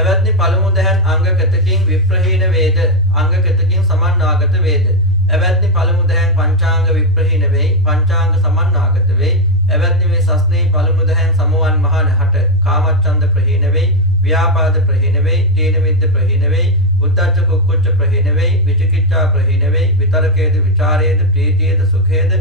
එවත්නි පළමු දහයන් අංග කෙතකින් විප්‍රහීන වේද? අංග කෙතකින් සමන්නාගත වේද? එවත්නි පළමු දහයන් පංචාංග විප්‍රහීන වෙයි, පංචාංග සමන්නාගත වෙයි. එවත්නි මේ සස්නේ පළමු දහයන් සමවන් මහානහට කාමච්ඡන්ද ප්‍රහීන වෙයි, ව්‍යාපාද ප්‍රහීන වෙයි, තීන මිද්ද ප්‍රහීන වෙයි, උද්ධච්ච කුක්කුච්ච ප්‍රහීන වෙයි, විචිකිච්ඡා ප්‍රහීන වෙයි, විතරකේද විචාරයේද ප්‍රීතියේද සුඛයේද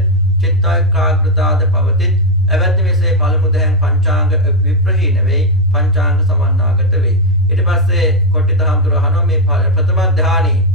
චිත්තායකාග්‍රතාද පවතිත්. එවත්නි මෙසේ පළමු දහයන් පංචාංග විප්‍රහීන වෙයි, පංචාංග සමන්නාගත වෙයි. ඊට පස්සේ කොට්ටිත හාමුදුරුවෝ අහනවා මේ ප්‍රථම ධානයේ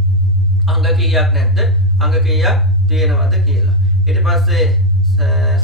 අංග කීයක් නැද්ද? අංග කීයක් තියෙනවද කියලා. ඊට පස්සේ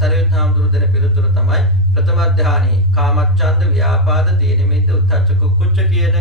සරියුත් හාමුදුරුවෝ දෙන පිළිතුර තමයි ප්‍රථම ධානයේ කාමච්ඡන්ද ව්‍යාපාද තීන මිද්ද උද්ධච්ච කුක්කුච්ච කියන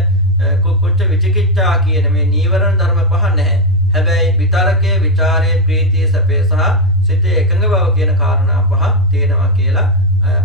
කුක්කුච්ච විචිකිච්ඡා කියන මේ නීවරණ ධර්ම පහ නැහැ. හැබැයි විතරකයේ විචාරයේ ප්‍රීතිය සැපේ සහ සිතේ එකඟ බව කියන කාරණා පහ තියෙනවා කියලා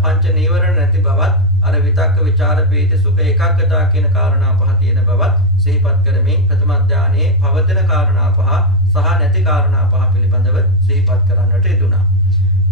පංච නීවරණ නැති බවත් අර විතක්ක විචාර ප්‍රීති සුඛ ඒකාග්‍රතාව කියන කාරණා පහ තියෙන බවත් සිහිපත් කරමින් ප්‍රථම ධානයේ පවතින කාරණා පහ සහ නැති කාරණා පහ පිළිබඳව සිහිපත් කරන්නට යෙදුණා.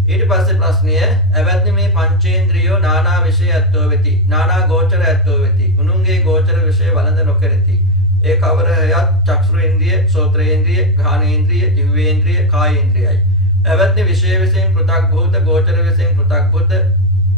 ඊට පස්සේ ප්‍රශ්නය එවත්නි මේ පංචේන්ද්‍රියෝ නානා විෂය ඇත්තෝ වෙති, නානා ගෝචර ඇත්තෝ වෙති, උනුන්ගේ ගෝචර විෂය වළඳ නොකරති. ඒ කවරයත් චක්ෂුරේන්ද්‍රිය, සෝත්‍රේන්ද්‍රිය, ඝානේන්ද්‍රිය, දිව්‍යේන්ද්‍රිය, කායේන්ද්‍රියයි. එවත්නි විෂය විෂයෙන් පෘථක් භූත, ගෝචර විෂයෙන් පෘථක් භූත,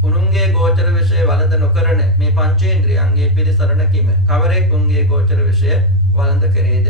උනුන්ගේ ගෝචර විෂය වළඳ නොකරන මේ පංචේන්ද්‍රියන්ගේ පිළිසරණ කිම? කවරෙක් උන්ගේ ගෝචර විෂය වළඳ කෙරේද?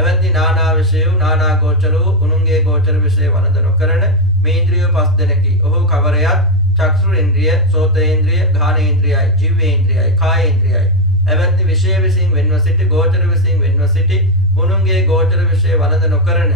එවත්නි නානා විෂයෝ නානා ගෝචරෝ උනුන්ගේ ගෝචර විෂය වළඳ නොකරන මේ ඉන්ද්‍රිය පස් දෙනකි. ඔහු කවරයත් චක්ෂුරේන්ද්‍රිය, සෝතේන්ද්‍රිය, ඝානේන්ද්‍රියයි, ජීවේන්ද්‍රියයි, කායේන්ද්‍රියයි. එවත්නි විෂය විසින් වෙන්ව සිටි, ගෝචර විසින් වෙන්ව සිටි, උනුන්ගේ ගෝචර විෂය වළඳ නොකරන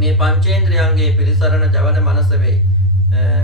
මේ පංචේන්ද්‍රියන්ගේ පිළිසරණ ජවන මනස වේ.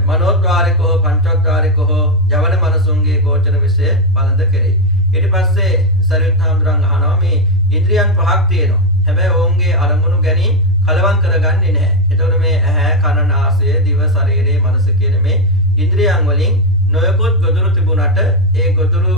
මනෝද්වාරිකෝ පංචෝද්වාරිකෝ ජවන මනසුන්ගේ ගෝචර විෂය වළඳ කෙරේ. ඊට පස්සේ සරියුත් හාමුදුරන් අහනවා මේ ඉන්ද්‍රියන් පහක් තියෙනවා. හැබැයි ඔවුන්ගේ අරමුණු ගැනීම කලවම් කරගන්නේ නැහැ. එතකොට මේ ඇහැ, කන, නාසය, දිව, ශරීරය, මනස කියන මේ ඉන්ද්‍රියන් වලින් නොයෙකුත් ගොදුරු තිබුණාට ඒ ගොදුරු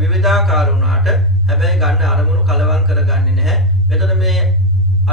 විවිධාකාර වුණාට හැබැයි ගන්න අරමුණු කලවම් කරගන්නේ නැහැ. එතකොට මේ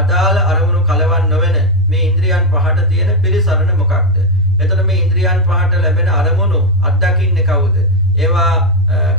අදාළ අරමුණු කලවම් නොවන මේ ඉන්ද්‍රියන් පහට තියෙන පිළිසරණ මොකක්ද? එතකොට මේ ඉන්ද්‍රියන් පහට ලැබෙන අරමුණු අත්දකින්නේ කවුද? ඒවා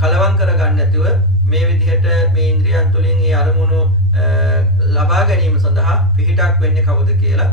කලවම් කරගන්න නැතුව මේ විදිහට මේ ඉන්ද්‍රියන් තුලින් ඒ අරමුණු ලබා ගැනීම සඳහා පිහිටක් වෙන්නේ කවුද කියලා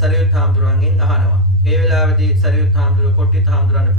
සරියුත් හාමුදුරුවන්ගෙන් අහනවා. ඒ වෙලාවේදී සරියුත් හාමුදුරුවෝ කොට්ටිත හාමුදුරන්ට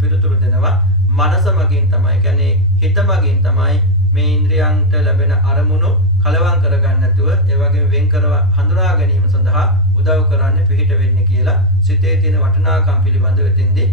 පිළිතුරු දෙනවා මනස මගින් තමයි, කියන්නේ හිත මගින් තමයි මේ ඉන්ද්‍රියන්ට ලැබෙන අරමුණු කලවම් කරගන්න නැතුව ඒ වගේම වෙන් කරව හඳුනා ගැනීම සඳහා උදව් කරන්නේ පිහිට වෙන්නේ කියලා සිතේ තියෙන වටිනාකම් පිළිබඳව එතෙන්දී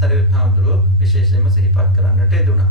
සරියුත් හාමුදුරුවෝ විශේෂයෙන්ම සිහිපත් කරන්නට යෙදුණා.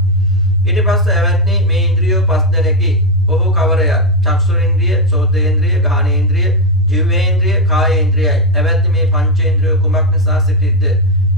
ඊට පස්සේ එවත්නි මේ ඉන්ද්‍රියෝ පස් දෙනකි. ඔහු කවරයත් චක්ෂුරේන්ද්‍රිය, සෝතේන්ද්‍රිය, ඝානේන්ද්‍රිය, ජීවේන්ද්‍රිය, කායේන්ද්‍රියයි. එවත්නි මේ පංචේන්ද්‍රිය කුමක් නිසා සිටිද්ද?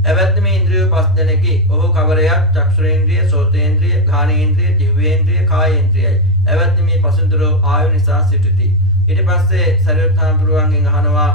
එවත්නි මේ ඉන්ද්‍රියෝ පස් දෙනකි. ඔහු කවරයත් චක්ෂුරේන්ද්‍රිය, සෝතේන්ද්‍රිය, ඝානේන්ද්‍රිය, ජීවේන්ද්‍රිය, කායේන්ද්‍රියයි. එවත්නි මේ පසුඳුරෝ ආයු නිසා සිටිති. ඊට පස්සේ සරියුත් හාමුදුරුවන්ගෙන් අහනවා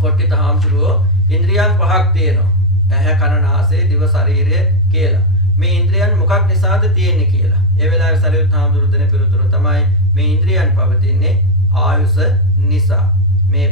කොට්ටිත හාමුදුරුවෝ ඉන්ද්‍රියන් පහක් තියෙනවා. ඇහැ, කන, නාසය, දිව, ශරීරය කියලා. මේ ඉන්ද්‍රියන් මොකක් නිසාද තියෙන්නේ කියලා. ඒ වෙලාවේ සරියුත් හාමුදුරුවෝ දෙන පිළිතුර තමයි මේ ඉන්ද්‍රියන් පවතින්නේ ආයුෂ නිසා. මේ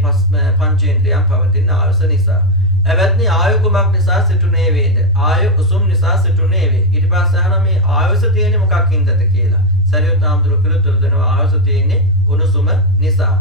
පංචේන්ද්‍රියන් පවතින ආයුෂ නිසා. එවත්නි ආයු කුමක් නිසා සිටුනේ වේද? ආයු උසුම් නිසා සිටුනේ වේ. ඊට පස්සේ අහනවා මේ ආයුෂ තියෙන්නේ මොකක් හින්දාද කියලා. සරියුත් හාමුදුරුවෝ පිළිතුරු දෙනවා ආයුෂ තියෙන්නේ උණුසුම නිසා.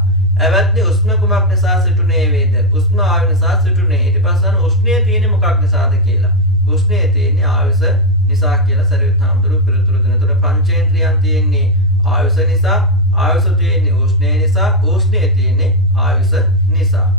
එවත්නි උෂ්ණ කුමක් නිසා සිටුනේ වේද? උෂ්ණ ආයු නිසා සිටුනේ. ඊට පස්සේ උෂ්ණයේ තියෙන්නේ මොකක් නිසාද කියලා. උෂ්ණයේ තියෙන්නේ ආයුෂ නිසා කියලා සරියුත් හාමුදුරුවෝ පිළිතුරු දෙනතොට පංචේන්ද්‍රියන් තියෙන්නේ ආයුෂ නිසා, ආයුෂ තියෙන්නේ උෂ්ණය නිසා, උෂ්ණයේ තියෙන්නේ ආයුෂ නිසා.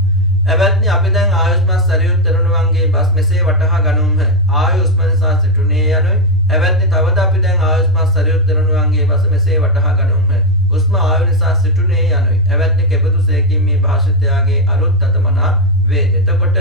එවත්නි අපි දැන් ආයුෂ්මත් සරියුත් තෙරණුවන්ගේ බස් මෙසේ වටහා ගනුම්හ. ආයුෂ්ම නිසා සිටුනේ යනුයි. එවත්නි තවද අපි දැන් ආයුෂ්මත් සරියුත් තෙරණුවන්ගේ බස් මෙසේ වටහා ගනුම්හ. උෂ්ම ආයු නිසා සිටුනේ යනුයි. එවත්නි කෙබඳු සේකින් මේ භාෂිතයාගේ අලුත් අතමනා වේද. එතකොට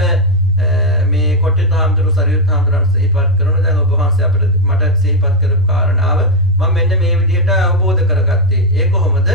මේ කොට්ටිත හාමුදුරුවෝ සරියුත් හාමුදුරන් සිහිපත් කරන දැන් ඔබ වහන්සේ අපිට මට සිහිපත් කරපු කාරණාව මම මෙන්න මේ විදිහට අවබෝධ කරගත්තේ. ඒ කොහොමද?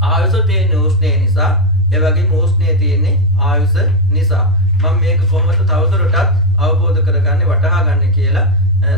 ආයුෂ තියෙන උෂ්ණය නිසා, ඒ වගේම උෂ්ණය තියෙන්නේ ආයුෂ නිසා. මම මේක කොහොමද තවදුරටත් අවබෝධ කරගන්නේ, වටහා ගන්න කියලා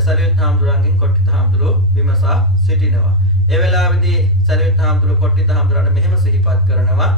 සරියුත් හාමුදුරන්ගෙන් කොට්ටිත හාමුදුරුවෝ විමසා සිටිනවා. ඒ වෙලාවේදී සරියුත් හාමුදුරුවෝ කොට්ටිත හාමුදුරන්ට මෙහෙම සිහිපත් කරනවා.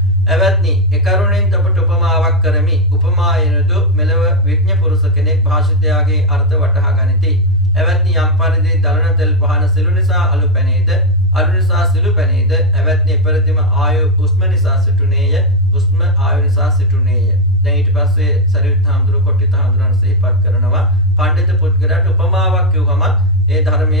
එවත්නි එකරුණෙන් ඔබට උපමාවක් කරමි. උපමායනදු මෙලව විඥ පුරුෂ කෙනෙක් භාෂිතයාගේ අර්ථ වටහා ගනිති. එවත්නි යම් පරිදි දලන තෙල් පහන සිළු නිසා අලු පැනේද, අලු නිසා සිළු පැනේද. එවත්නි එපරිදිම ආයු උෂ්ම නිසා සිටුනේය, උෂ්ම ආයු නිසා සිටුනේය. දැන් ඊට පස්සේ සරියුත් හාමුදුරුවෝ කොට්ටිත හාමුදුරන් සිහිපත් කරනවා පඬිත පුද්ගලයාට උපමාවක් කියවම ඒ ධර්මය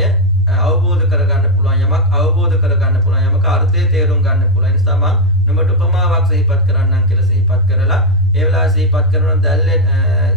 අවබෝධ කරගන්න පුළුවන්, යමක් අවබෝධ කරගන්න පුළුවන්, යමක අර්ථය තේරුම් ගන්න පුළුවන්. ඒ නිසා මම නුඹට උපමාවක් සිහිපත් කරන්නම් කියලා සිහිපත් කරලා ඒ වෙලාවේ සිහිපත් කරන දැල්ලේ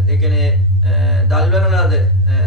ඒ කියන්නේ දල්වන ලද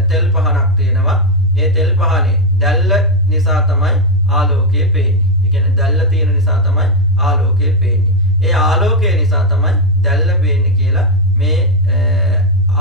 තෙල් පහනක් තියෙනවා. ඒ තෙල් පහනේ දැල්ල නිසා තමයි ආලෝකය පේන්නේ. ඒ කියන්නේ දැල්ල තියෙන නිසා තමයි ආලෝකය පේන්නේ. ඒ ආලෝකය නිසා තමයි දැල්ල පේන්නේ කියලා මේ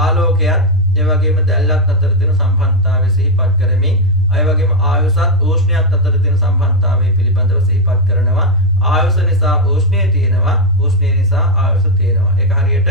ආලෝකයත් ඒ වගේම දැල්ලත් අතර තියෙන සම්බන්ධතාවය සිහිපත් කරමින් අය වගේම ආයුෂත් උෂ්ණයත් අතර තියෙන සම්බන්ධතාවය පිළිබඳව සිහිපත් කරනවා. ආයුෂ නිසා උෂ්ණය තියෙනවා, උෂ්ණය නිසා ආයුෂ තියෙනවා. ඒක හරියට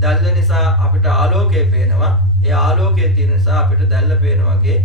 දැල්ල නිසා අපිට ආලෝකය පේනවා, ඒ ආලෝකය තියෙන නිසා අපිට දැල්ල පේනවා වගේ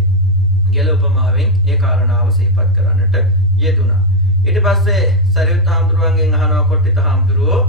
ගැල උපමාවෙන් ඒ කාරණාව සිහිපත් කරන්නට යෙදුණා. ඊට පස්සේ සරියුත් හාමුදුරුවන්ගෙන් අහනවා කොට්ටිත හාමුදුරුවෝ,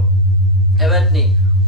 එවත්නි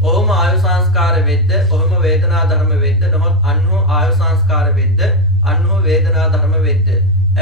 ඔහුම ආයු සංස්කාර වෙද්ද, ඔහුම වේදනා ධර්ම වෙද්ද, නොහොත් අන්හු ආයු සංස්කාර වෙද්ද, අන්හු වේදනා ධර්ම වෙද්ද.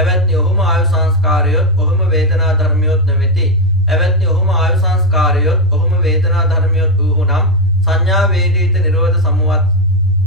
එවත්නි ඔහුම ආයු සංස්කාරයොත්, ඔහුම වේදනා ධර්මියොත් නොවේති. එවත්නි ඔහුම ආයු සංස්කාරයොත්, ඔහුම වේදනා ධර්මියොත් වූනම් සංඥා වේදිත නිරෝධ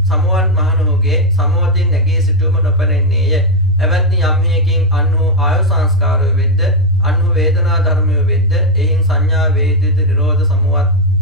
සමුවන් මහණුගේ සමවතින් නැගී සිටුම නොපෙනෙන්නේය. එවත්නි යම් හේකින් අන්හු ආයු සංස්කාරය වෙද්ද, අන්හු වේදනා ධර්මිය වෙද්ද, එයින් සංඥා වේදිත නිරෝධ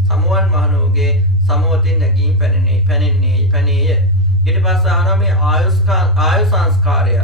සමුවන් මහණුගේ සමවතින් නැගී පැනෙන්නේය. ඊට පස්සේ අහනවා මේ ආයු සංස්කාරය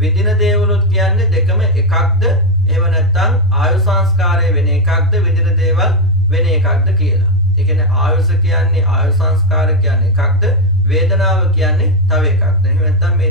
විදින දේවලුත් කියන්නේ දෙකම එකක්ද, එහෙම නැත්නම් ආයු සංස්කාරය වෙන එකක්ද, විදින දේවල් වෙන එකක්ද කියලා. ඒ කියන්නේ ආයුෂ කියන්නේ, ආයු සංස්කාර කියන්නේ එකක්ද, වේදනාව කියන්නේ තව එකක්ද. එහෙම නැත්නම් මේ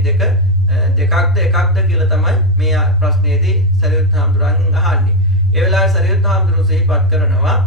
දෙකක්ද එකක්ද කියලා තමයි මේ ප්‍රශ්නේදී සරියුත් හාමුදුරන් අහන්නේ. ඒ වෙලාවේ සරියුත් හාමුදුරුවෝ සිහිපත් කරනවා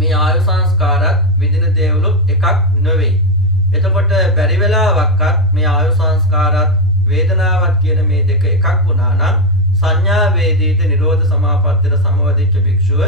මේ ආයු සංස්කාරත් විදින දේවලුත් එකක් නෙවෙයි. එතකොට බැරි වෙලාවක්වත් මේ ආයු සංස්කාරත් වේදනාවත් කියන මේ දෙක එකක් වුණා නම් සංඥා වේදිත නිරෝධ සමාපත්තියට සමවදිච්ච භික්ෂුව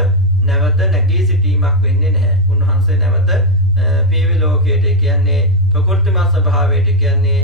නැවත නැගී සිටීමක් වෙන්නේ නැහැ. උන්වහන්සේ නැවත පීවි ලෝකයට, කියන්නේ ප්‍රකෘතිමත් ස්වභාවයට, කියන්නේ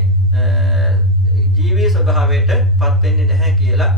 ජීවී ස්වභාවයට පත් වෙන්නේ නැහැ කියලා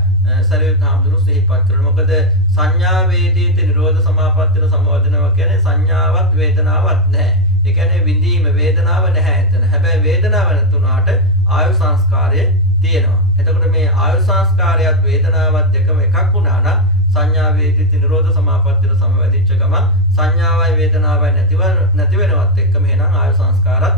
සරියුත් හාමුදුරුවෝ සිහිපත් කරනවා. මොකද සංඥා වේදිත නිරෝධ සමාපත්තියට සමවදිනවා කියන්නේ සංඥාවක් වේදනාවක් නැහැ. ඒ කියන්නේ විඳීම වේදනාව නැහැ එතන. හැබැයි වේදනාව නැතුණාට ආයු සංස්කාරය තියෙනවා. එතකොට මේ ආයු සංස්කාරයත් වේදනාවත් දෙකම එකක් වුණා නම් සංඥා වේදිත නිරෝධ සමාපත්තියට සමවැදිච්ච ගමන් සංඥාවයි වේදනාවයි නැති වෙනවත් එක්කම එහෙනම් ආයු සංස්කාරත්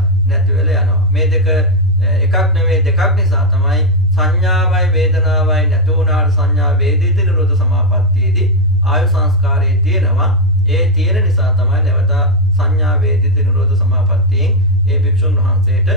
නැති වෙලා යනවා. මේ දෙක එකක් නෙවෙයි දෙකක් නිසා තමයි සංඥාවයි වේදනාවයි නැතු වුණාට සංඥා වේදිත නිරෝධ සමාපත්තියේදී ආයු සංස්කාරයේ තියෙනවා. ඒ තියෙන නිසා තමයි නැවත සංඥා වේදිත නිරෝධ සමාපත්තියෙන් ඒ භික්ෂුන් වහන්සේට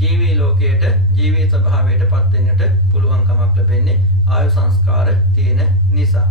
ජීවී ලෝකයට, ජීවී ස්වභාවයට පත් වෙන්නට පුළුවන්කමක් ලැබෙන්නේ ආයු සංස්කාර තියෙන නිසා.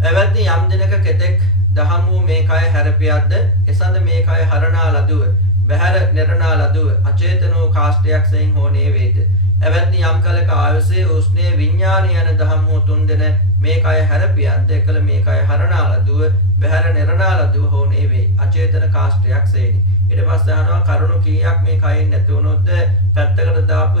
එවත්නි යම් දිනක කෙතෙක් දහම් වූ මේ කය හැරපියද්ද, එසඳ මේ කය හරණා ලදුව, බහැර නිරණා ලදුව, අචේතනෝ කාෂ්ඨයක් සෙයින් හෝනේ වේද. එවත්නි යම් කලක ආයුසේ උස්නේ විඥාන යන දහම් වූ තුන් දෙන මේ කය හැරපියද්ද, එකල මේ කය හරණා ලදුව, බහැර නිරණා ලදුව හෝනේ වේ. අචේතන කාෂ්ඨයක් සෙයිනි. ඊට පස්සේ අහනවා කරුණු කීයක් මේ කයෙන් නැති වුණොත්ද පැත්තකට දාපු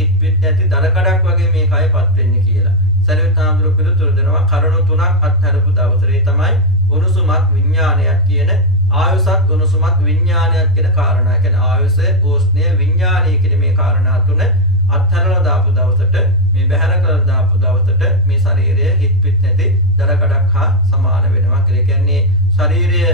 හිට පිට නැති දරකඩක් වගේ මේ කයපත් වෙන්නේ කියලා. සරියුත් හාමුදුරුවෝ පිළිතුරු දෙනවා කරුණු තුනක් අත්හැරපු දවසේ තමයි උණුසුමත් විඥානයක් කියන ආයුසත් උණුසුමත් විඥානයක් කියන කාරණා. කියන්නේ ආයුෂය, උෂ්ණය, විඥානය කියන මේ කාරණා තුන අත්හැරලා දාපු දවසට, මේ බහැර කරලා දාපු දවසට මේ ශරීරය හිත් පිට නැති දරකඩක් හා සමාන වෙනවා කියලා. කියන්නේ ශරීරය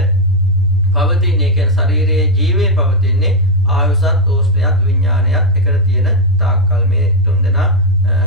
පවතින්නේ, කියන්නේ ශරීරයේ ජීවේ පවතින්නේ ආයුෂත් උෂ්ණයත් විඥානයත් එකට තියෙන තාක්කල්. මේ තුන් දෙනා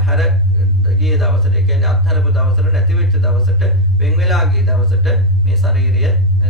හැර ගිය දවසට, කියන්නේ අත්හැරපු දවසට, නැති වෙච්ච දවසට, වෙන් වෙලා ගිය දවසට මේ ශරීරය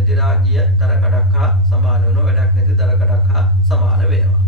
දිරා ගිය දරකඩක් හා සමාන වෙනවා. වැඩක් නැති දරකඩක් හා සමාන වෙනවා.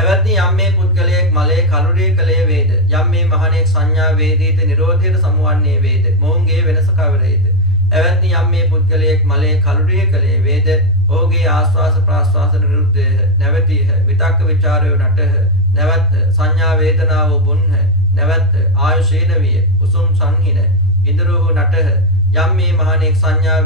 එවත්නි යම් මේ පුද්ගලයෙක් මලේ කලුරිය කලේ වේද, යම් මේ මහණෙක් සංඥා වේදීත නිරෝධයට සමුවන්නේ වේද, මොවුන්ගේ වෙනස කවරේද? එවත්නි යම් මේ පුද්ගලයෙක් මලේ කලුරිය කලේ වේද, ඔහුගේ ආස්වාස ප්‍රාස්වාස නිරුද්ධය නැවතීහ, විතක්ක ਵਿਚාරය නටහ, නැවත සංඥා වේදනාව බුන්හ, නැවත ආයුෂේන විය, උසුම් සංහින ඉන්ද්‍රෝහ නටහ. යම් මේ මහණෙක් සංඥා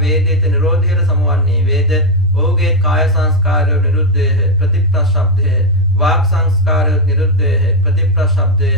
වේදිත නිරෝධයට සමුවන්නේ වේද, ඔහුගේ කාය සංස්කාරය නිරුද්ධය ප්‍රතිප්‍රශබ්දය, වාක් සංස්කාරය නිරුද්ධය ප්‍රතිප්‍රශබ්දය,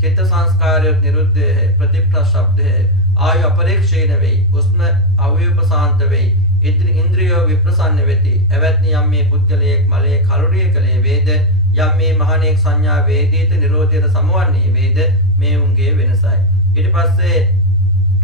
චිත්ත සංස්කාරය නිරුද්ධය ප්‍රතිප්‍රශබ්දය, ආයු අපරික්ෂේණ වෙයි, උස්ම අව්‍යපසාන්ත වෙයි, ඉන්ද්‍රියෝ විප්‍රසන්න වෙති. එවත්නි යම් මේ පුද්ගලයෙක් මලේ කලුරිය කලේ වේද, යම් මේ මහණෙක් සංඥා වේදිත නිරෝධයට සමුවන්නේ වේද, මේ උන්ගේ වෙනසයි. ඊට පස්සේ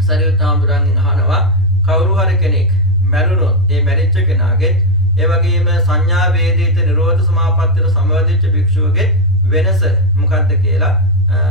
සරියුත් හාමුදුරන්ගෙන් අහනවා, කවුරු හරි කෙනෙක් මැරුණොත් ඒ මැරිච්ච කෙනාගෙත්, ඒ වගේම සංඥා වේදිත නිරෝධ සමාපත්තියට සමවදිච්ච භික්ෂුවගේ වෙනස මොකක්ද කියලා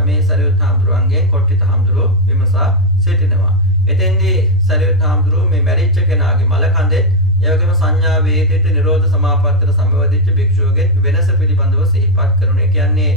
මේ සරියුත් හාමුදුරන්ගෙන් කොට්ටිත හාමුදුරුවෝ විමසා සිටිනවා. එතෙන්දී සරියුත් හාමුදුරුවෝ මේ මැරිච්ච කෙනාගේ මල කඳෙත්, ඒ වගේම සංඥා වේදිත නිරෝධ සමාපත්තියට සමවදිච්ච භික්ෂුවගේ වෙනස පිළිබඳව සිහිපත් කරනවා. කියන්නේ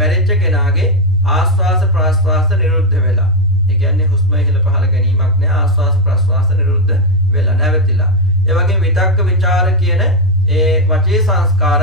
මැරිච්ච කෙනාගේ ආස්වාස ප්‍රාස්වාස නිරුද්ධ වෙලා, ඒ කියන්නේ හුස්ම ඉහළ පහළ ගැනීමක් නෑ, ආස්වාස ප්‍රාස්වාස නිරුද්ධ වෙලා නැවතිලා. ඒ වගේම විතක්ක ਵਿਚාර කියන ඒ වචී සංස්කාර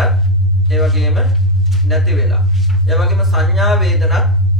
ඒ වගේම නැති වෙලා. ඒ වගේම සංඥා වේදනක්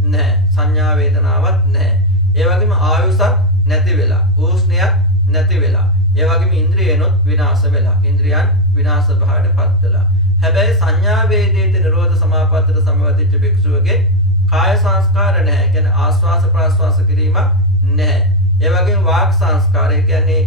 නැහැ. සංඥා වේදනාවක් නැහැ. ඒ වගේම ආයුසත් නැති වෙලා. උෂ්ණයක් නැති වෙලා. ඒ වගේම ඉන්ද්‍රියනොත් විනාශ වෙලා. ඉන්ද්‍රියන් විනාශ භාවයට පත් වෙලා. හැබැයි සංඥා වේදිත නිරෝධ සමාපත්තියට සමවදිච්ච භික්ෂුවගේ කාය සංස්කාර නැහැ. කියන්නේ ආස්වාස ප්‍රාස්වාස කිරීමක් නැහැ. ඒ වගේම වාක් සංස්කාරය කියන්නේ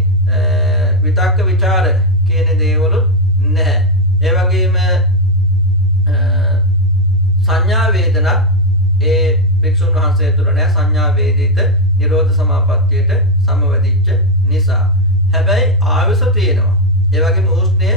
විතක්ක ਵਿਚාර කියන දේවලු නැහැ. ඒ වගේම සංඥා වේදනත් ඒ භික්ෂුන් වහන්සේ තුළ නැහැ. සංඥා වේදිත නිරෝධ සමාපත්තියට සමවදිච්ච නිසා. හැබැයි ආයුෂ තියෙනවා. ඒ වගේම උෂ්ණය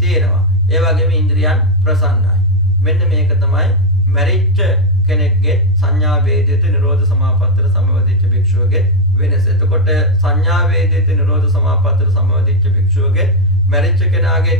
තියෙනවා. ඒ වගේම ඉන්ද්‍රියන් ප්‍රසන්නයි. මෙන්න මේක තමයි මැරිච්ච කෙනෙක්ගේ සංඥා වේදිත නිරෝධ සමාපත්තියට සමවදිච්ච භික්ෂුවගේ වෙනස. එතකොට සංඥා වේදිත නිරෝධ සමාපත්තියට සමවදිච්ච භික්ෂුවගේ මැරිච්ච කෙනාගේ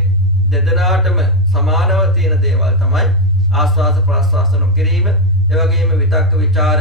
දෙදෙනාටම සමානව තියෙන දේවල් තමයි ආස්වාස ප්‍රාස්වාස නොකිරීම, ඒ වගේම විතක්ක ਵਿਚාර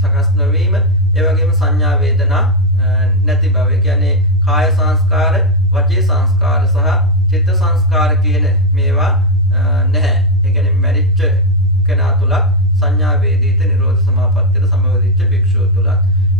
සකස් නොවීම, ඒ වගේම සංඥා වේදනා නැති බව. ඒ කියන්නේ කාය සංස්කාර, වචී සංස්කාර සහ චිත්ත සංස්කාර කියන මේවා නැහැ. ඒ කියන්නේ මැරිච්ච කෙනා තුල සංඥා වේදිත නිරෝධ සමාපත්තියට සමවදිච්ච භික්ෂුව තුල.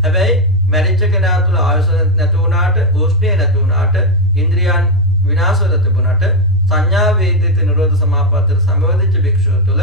හැබැයි මැරිච්ච කෙනා තුල ආයුෂ නැතු වුණාට, උෂ්ණය නැතු වුණාට, ඉන්ද්‍රියන් විනාශ වෙලා තිබුණාට, සංඥා වේදිත නිරෝධ සමාපත්තියට සමවදිච්ච භික්ෂුව තුල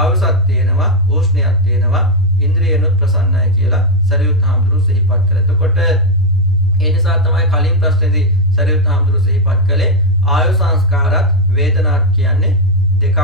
ආයුෂක් තියෙනවා, උෂ්ණයක් තියෙනවා, ඉන්ද්‍රියනොත් ප්‍රසන්නයි කියලා සරියුත් හාමුදුරුවෝ සිහිපත් කළා. එතකොට ඒ නිසා තමයි කලින් ප්‍රශ්නේදී සරියුත් හාමුදුරුවෝ සිහිපත් කළේ ආයු සංස්කාරත් වේදනාත් කියන්නේ දෙකක්,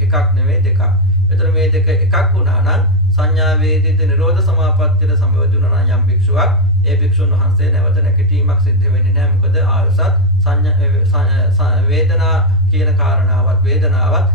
එකක් නෙවෙයි දෙකක්. එතන මේ දෙක එකක් වුණා නම් සංඥා වේදිත නිරෝධ සමාපත්තියට සමවැදුණා නම් යම් භික්ෂුවක්, ඒ භික්ෂුන් වහන්සේ නැවත නැගිටීමක් සිද්ධ වෙන්නේ නැහැ. මොකද ආයුසත් සංඥා වේදනා කියන කාරණාවත් වේදනාවත්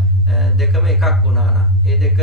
දෙකම එකක් වුණා නම්, ඒ දෙක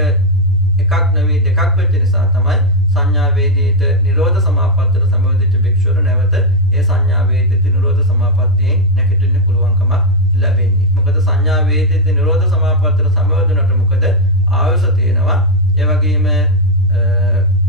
එකක් නෙවෙයි දෙකක් වෙච්ච නිසා තමයි සංඥා වේදිත නිරෝධ සමාපත්තියට සමවැදිච්ච භික්ෂුවට නැවත ඒ සංඥා වේදිත නිරෝධ සමාපත්තියෙන් නැගිටින්න පුළුවන්කම ලැබෙන්නේ. මොකද සංඥා වේදිත නිරෝධ සමාපත්තියට සමවැදුනට මොකද ආයුෂ තියෙනවා, ඒ වගේම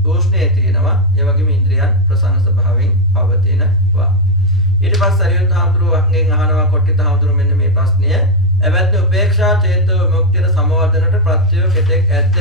උෂ්ණය තියෙනවා, ඒ වගේම ඉන්ද්‍රියන් ප්‍රසන්න ස්වභාවයෙන් පවතිනවා. ඊට පස්සේ සරියුත් හාමුදුරුවන්ගෙන් අහනවා කොට්ටිත හාමුදුරුවෝ මෙන්න මේ ප්‍රශ්නය. එවත්නි උපේක්ෂා චේතෝ විමුක්තියට සමවදනට ප්‍රත්‍යය කෙතෙක් ඇද්ද?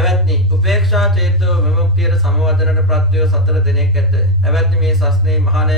එවත්නි උපේක්ෂා චේතෝ විමුක්තියට සමවදනට ප්‍රත්‍යය 4 දෙනෙක් ඇත. එවත්නි මේ සස්නේ මහාන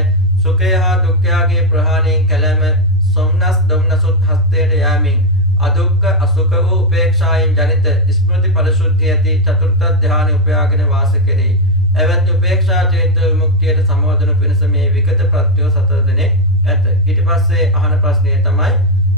සුඛය හා දුක්ඛයාගේ ප්‍රහාණයෙන් කැළැම සොම්නස් දොම්නසුත් හස්තයට යෑමෙන් අදුක්ඛ අසුඛ වූ උපේක්ෂායෙන් ජනිත ස්මෘති පරිශුද්ධිය ඇති චතුර්ථ ධානය උපයාගෙන වාස කෙරේ. එවත්නි උපේක්ෂා චේතෝ විමුක්තියට සමවදන පිණිස මේ විගත ප්‍රත්‍යය 4 දෙනෙක් ඇත. ඊට පස්සේ අහන ප්‍රශ්නය තමයි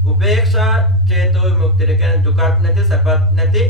උපේක්ෂා චේතෝ විමුක්තිය කියන්නේ දුකක් නැති සැපත් නැති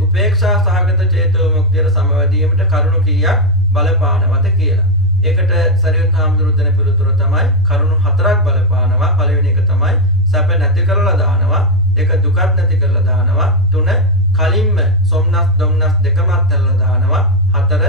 උපේක්ෂා සහගත චේතෝ විමුක්තියට සමවැදීමට කරුණු කීයක් බලපානවද කියලා. ඒකට සරියුත් හාමුදුරුවෝ දෙන පිළිතුර තමයි කරුණු 4ක් බලපානවා. පළවෙනි එක තමයි සැප නැති කරලා දානවා. දෙක දුකක් නැති කරලා දානවා. තුන කලින්ම සොම්නස් දොම්නස් දෙකම අත්හැරලා දානවා. හතර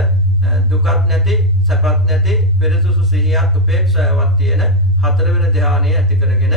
දුකක් නැති සැපත් නැති පෙරසුසු සිහියක් උපේක්ෂාවක් තියෙන හතරවෙනි ධානය ඇති කරගෙන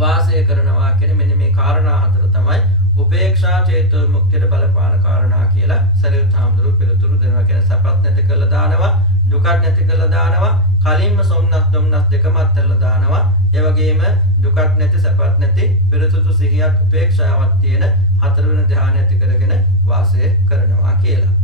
වාසය කරනවා කියන මෙන්න මේ කාරණා හතර තමයි උපේක්ෂා චේතෝ විමුක්තියට බලපාන කාරණා කියලා සරියුත් හාමුදුරුවෝ පිළිතුරු දෙනවා. කියන සැපත් නැති කරලා දානවා, දුකක් නැති කරලා දානවා, කලින්ම සොම්නස් දොම්නස් දෙකම අත්හැරලා දානවා. ඒ වගේම දුකක් නැති සැපත් නැති පෙරසුසු සිහියක් උපේක්ෂාවක් තියෙන හතරවෙනි ධානය ඇති කරගෙන වාසය කරනවා කියලා.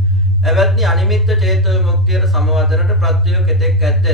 එවත්නි අනිමිත්ත චේතෝ විමුක්තියට සමවදනට ප්‍රත්‍යය කෙතෙක් ඇද්ද?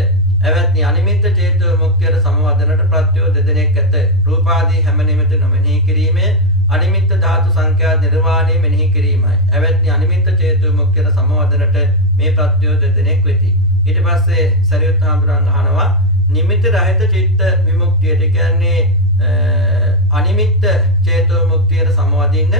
එවත්නි අනිමිත්ත චේතෝ විමුක්තියට සමවදනට ප්‍රත්‍යය දෙදෙනෙක් ඇත. රූපාදී හැම නිමිති නොමෙනෙහි කිරීමේ අනිමිත්ත ධාතු සංඛ්‍යා නිර්වාණය මෙනෙහි කිරීමයි. එවත්නි අනිමිත්ත චේතෝ විමුක්තියට සමවදනට මේ ප්‍රත්‍යය දෙදෙනෙක් වෙති. ඊට පස්සේ සරියුත් හාමුදුරන් අහනවා නිමිති රහිත චිත්ත විමුක්තියට කියන්නේ අනිමිත්ත චේතෝ විමුක්තියට සමවදින්න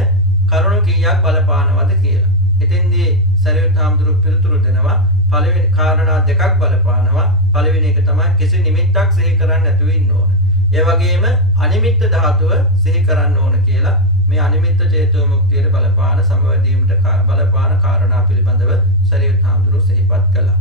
කරුණු කීයක් බලපානවද කියලා. එතෙන්දී සරියුත් හාමුදුරුවෝ පිළිතුරු දෙනවා පළවෙනි කාරණා දෙකක් බලපානවා. පළවෙනි එක තමයි කිසි නිමිත්තක් සිහි කරන්නේ නැතුව ඉන්න ඕන. ඒ වගේම අනිමිත්ත ධාතුව සිහි කරන්න ඕන කියලා මේ අනිමිත්ත චේතෝ විමුක්තියට බලපාන සමවැදීමට බලපාන කාරණා පිළිබඳව සරියුත් හාමුදුරුවෝ සිහිපත් කළා.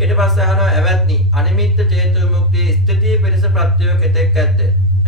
ඊට පස්සේ අහනවා එවත්නි අනිමිත්ත චේතෝ විමුක්තියේ ස්ථිතිය පිණිස ප්‍රත්‍යය කෙතෙක් ඇද්ද?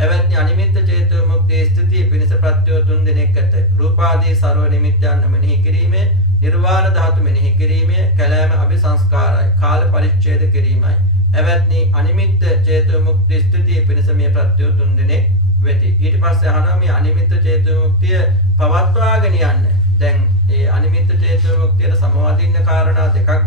එවත්නි අනිමිත්ත චේතෝ විමුක්තියේ ස්ථිතිය පිණිස ප්‍රත්‍යය 3 දෙනෙක් ඇත. රූපාදී ਸਰව නිමිත්තයන් මෙනෙහි කිරීමේ, නිර්වාණ ධාතු මෙනෙහි කිරීමේ, කලෑම අபிසංස්කාරයි, කාල පරිච්ඡේද කිරීමයි. එවත්නි අනිමිත්ත චේතෝ විමුක්තියේ ස්ථිතිය පිණිස මේ ප්‍රත්‍යය 3 දෙනෙක් වෙති. ඊට පස්සේ අහනවා මේ අනිමිත්ත චේතෝ විමුක්තිය පවත්වාගෙන යන්න. දැන් ඒ අනිමිත්ත චේතෝ විමුක්තියට සමවදින්න කාරණා දෙකක්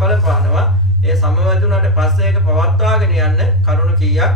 බලපානවා. ඒ සමවැදුණාට පස්සේ ඒක පවත්වාගෙන යන්න කරුණු කීයක්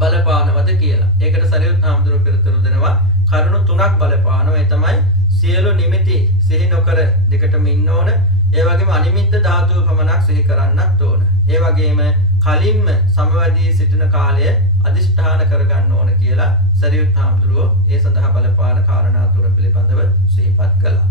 බලපානවද කියලා. ඒකට සරියුත් හාමුදුරුවෝ පිළිතුරු දෙනවා කරුණු 3ක් බලපානවා. ඒ තමයි සියලු නිමිති සිහි නොකර දිගටම ඉන්න ඕන. ඒ වගේම අනිමිත්ත ධාතුව පමණක් සිහි කරන්නත් ඕන. ඒ වගේම කලින්ම සමවැදී සිටින කාලය අදිෂ්ඨාන කරගන්න ඕන කියලා සරියුත් හාමුදුරුවෝ ඒ සඳහා බලපාන කාරණා 3 පිළිබඳව සිහිපත් කළා.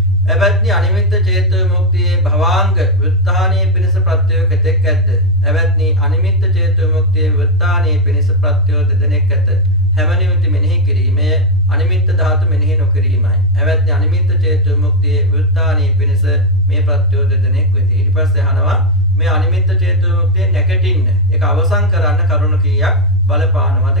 එවත්නි අනිමිත්ත චේතෝ විමුක්තියේ භවාංග ව්‍යුත්ථානයේ පිණිස ප්‍රත්‍යය කෙතෙක් ඇද්ද? එවත්නි අනිමිත්ත චේතෝ විමුක්තියේ ව්‍යුත්ථානයේ පිණිස ප්‍රත්‍යය දෙදෙනෙක් ඇත. හැම නිමිති මෙනෙහි කිරීමේ, අනිමිත්ත ධාතු මෙනෙහි නොකිරීමයි. එවත්නි අනිමිත්ත චේතෝ විමුක්තියේ ව්‍යුත්ථානයේ පිණිස මේ ප්‍රත්‍යය දෙදෙනෙක් වෙති. ඊට පස්සේ අහනවා මේ අනිමිත්ත චේතෝ විමුක්තිය නැකටින්න ඒක අවසන් කරන්න කරුණු කීයක් බලපානවද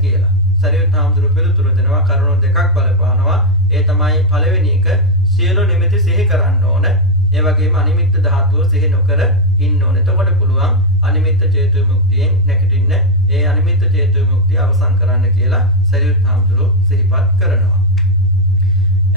කියලා. සරියුත් හාමුදුරුවෝ පිළිතුරු දෙනවා කරුණු දෙකක් බලපානවා. ඒ තමයි පළවෙනි එක සියලු නිමිති සිහි කරන්න ඕන. ඒ වගේම අනිමිත්ත ධාතුව සිහි නොකර ඉන්න ඕන. එතකොට පුළුවන් අනිමිත්ත චේතෝ විමුක්තියෙන් නැගිටින්න. ඒ අනිමිත්ත චේතෝ විමුක්තිය අවසන් කරන්න කියලා සරියුත් හාමුදුරුවෝ සිහිපත් කරනවා.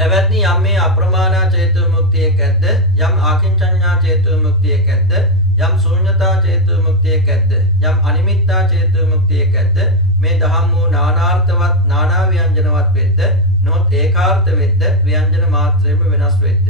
එවත්නි යම් මේ අප්‍රමාණ චේතෝ විමුක්තියක් ඇද්ද? යම් ආකින්චඤ්ඤා චේතෝ විමුක්තියක් ඇද්ද? යම් ශූන්‍යතා චේතෝ විමුක්තියක් ඇද්ද? යම් අනිමිත්තා චේතෝ විමුක්තියක් ඇද්ද? මේ දහම් වූ නානාර්ථවත් නානා ව්‍යංජනවත් වෙද්ද? නොත් ඒකාර්ථ වෙද්ද? ව්‍යංජන මාත්‍රයෙන්ම වෙනස් වෙද්ද?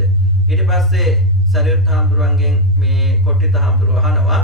ඊට පස්සේ සරියුත් හාමුදුරුවන්ගෙන් මේ කොට්ටිත හාමුදුරුවෝ අහනවා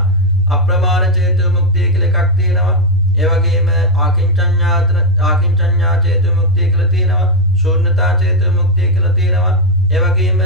අප්‍රමාණ චේතෝ විමුක්තිය කියලා එකක් තියෙනවා. ඒ වගේම ආකින්චඤ්ඤා චේතෝ විමුක්තිය කියලා තියෙනවා. ශූන්‍යතා චේතෝ විමුක්තිය කියලා තියෙනවා. ඒ වගේම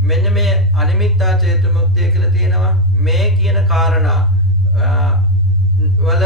මෙන්න මේ අනිමිත්තා චේතෝ විමුක්තිය කියලා තියෙනවා. මේ කියන කාරණා වල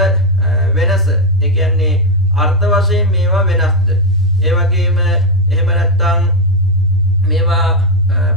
වෙනස, ඒ කියන්නේ අර්ථ වශයෙන් මේවා වෙනස්ද? ඒ වගේම එහෙම නැත්නම් මේවා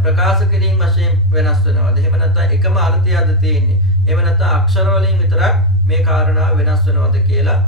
ප්‍රකාශ කිරීම වශයෙන් වෙනස් වෙනවද? එහෙම නැත්නම් එකම අර්ථයක්ද තියෙන්නේ? එහෙම නැත්නම් අක්ෂර වලින් විතරක් මේ කාරණා වෙනස් වෙනවද කියලා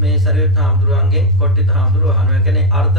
මේ සරියුත් හාමුදුරුවන්ගෙන් කොට්ටිත හාමුදුරුවෝ අහනවා. ඒ කියන්නේ අර්ථ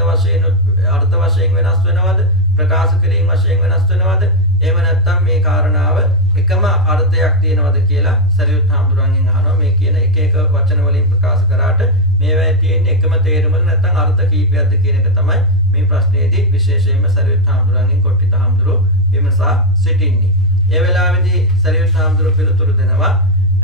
වශයෙන් වෙනස් වෙනවද? ප්‍රකාශ කිරීම වශයෙන් වෙනස් වෙනවද? එහෙම නැත්නම් මේ කාරණාව එකම අර්ථයක් තියෙනවද කියලා සරියුත් හාමුදුරුවන්ගෙන් අහනවා. මේ කියන එක එක වචන වලින් ප්‍රකාශ කරාට මේවා තියෙන්නේ එකම තේරුමද නැත්නම් අර්ථ කීපයක්ද කියන එක තමයි මේ ප්‍රශ්නයේදී විශේෂයෙන්ම සරියුත් හාමුදුරුවන්ගෙන් කොට්ටිත හාමුදුරුවෝ විමසා සිටින්නේ. ඒ වෙලාවේදී සරියුත් හාමුදුරුවෝ පිළිතුරු දෙනවා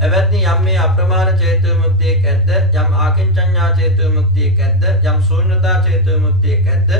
එවත්නි යම් මේ අප්‍රමාණ චේතෝ විමුක්තියක් ඇද්ද? යම් ආකින්චඤ්ඤා චේතෝ විමුක්තියක් ඇද්ද? යම් ශූන්‍යතා චේතෝ විමුක්තියක් ඇද්ද?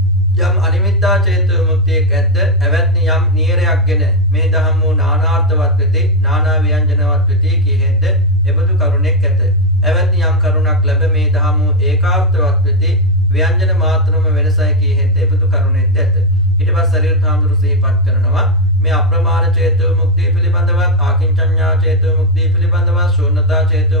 යම් අනිමිත්තා චේතෝ විමුක්තියක් ඇද්ද එවත්නි යම් නියරයක්ගෙන මේ දහම් වූ නානාර්ථවත් වෙති නානා ව්‍යංජනවත් වෙති කියෙද්ද එබඳු කරුණෙක් ඇත. එවත්නි යම් කරුණක් ලැබ මේ දහම් වූ ඒකාර්ථවත් වෙති ව්‍යංජන මාත්‍රම වෙනසයි කියෙද්ද එබඳු කරුණෙක්ද ඇත. ඊට පස්සේ සරියුත් හාමුදුරුවෝ සිහිපත් කරනවා මේ අප්‍රමාණ චේතෝ විමුක්තිය පිළිබඳවත් ආකින්චඤ්ඤා චේතෝ විමුක්තිය පිළිබඳවත් ශූන්‍යතා චේතෝ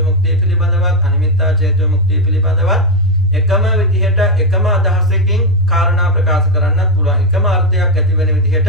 විමුක්තිය පිළිබඳවත් අනිමිත්තා චේතෝ විමුක්තිය පිළිබඳවත් එකම විදිහට එකම අදහසකින් කාරණා ප්‍රකාශ කරන්නත් පුළුවන්. එකම අර්ථයක් ඇති වෙන විදිහට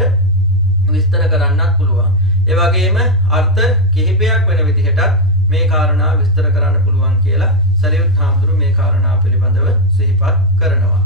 විස්තර කරන්නත් පුළුවන්. ඒ වගේම අර්ථ කිහිපයක් වෙන විදිහටත් මේ කාරණා විස්තර කරන්න පුළුවන් කියලා සරියුත් හාමුදුරුවෝ මේ කාරණා පිළිබඳව සිහිපත් කරනවා.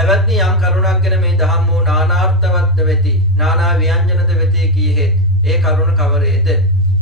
එවත්නි යම් කරුණක් ගැන මේ දහම් වූ නානාර්ථවත් වෙති නානා ව්‍යංජනද වෙති කීහෙත් ඒ කරුණ කවරේද?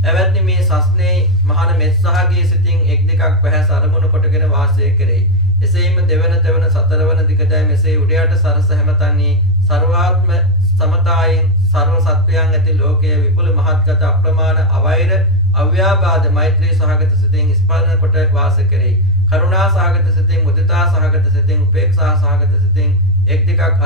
එවත්නි මේ සස්නේ මහාන මෙත්සහගේ සිතින් එක් දෙකක් පැහැස අරමුණු කොටගෙන වාසය කෙරෙයි. එසේම දෙවන තෙවන සතරවන දිගටයි මෙසේ උඩයට සරස හැමතන්නේ ਸਰවාත්ම සමතායෙන් ਸਰව සත්වයන් ඇති ලෝකයේ විපුල මහත්ගත අප්‍රමාණ අවෛර අව්‍යාබාධ මෛත්‍රී සහගත සිතින් ස්පර්ශ කොට වාසය කෙරෙයි. කරුණා සහගත සිතින් මුදිතා සහගත සිතින් උපේක්ෂා සහගත සිතින් එක් දෙකක්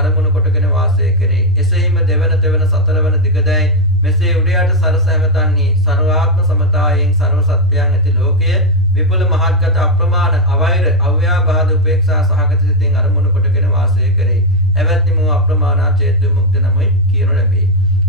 අරමුණු කොටගෙන වාසය කෙරෙයි. එසේම දෙවන තෙවන සතරවන දිගටයි මෙසේ උඩයට සරස හැමතන්නේ ਸਰවාත්ම සමතායෙන් ਸਰව සත්වයන් ඇති ලෝකයේ විපුල මහත්ගත අප්‍රමාණ අවෛර අව්‍යාබාධ උපේක්ෂා සහගත සිතින් අරමුණු කොටගෙන වාසය කරේ. එවත්නි මෝ අප්‍රමාණ චේතෝ විමුක්ති නමයි කියනු ලැබේ.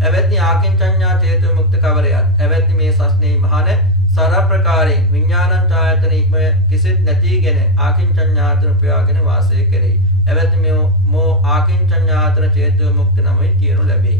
එවත්නි ආකින්චඤ්ඤා චේතෝ විමුක්ති කවරයත්? එවත්නි මේ සස්නේ මහාන සර ප්‍රකාරයෙන් විඥානං ඡායතන ඉක්ම කිසිත් නැතිගෙන ආකින්චඤ්ඤාතන උපයාගෙන වාසය කරේ. එවත්නි මෝ ආකින්චඤ්ඤාතන චේතෝ විමුක්ති නමයි කියනු ලැබේ.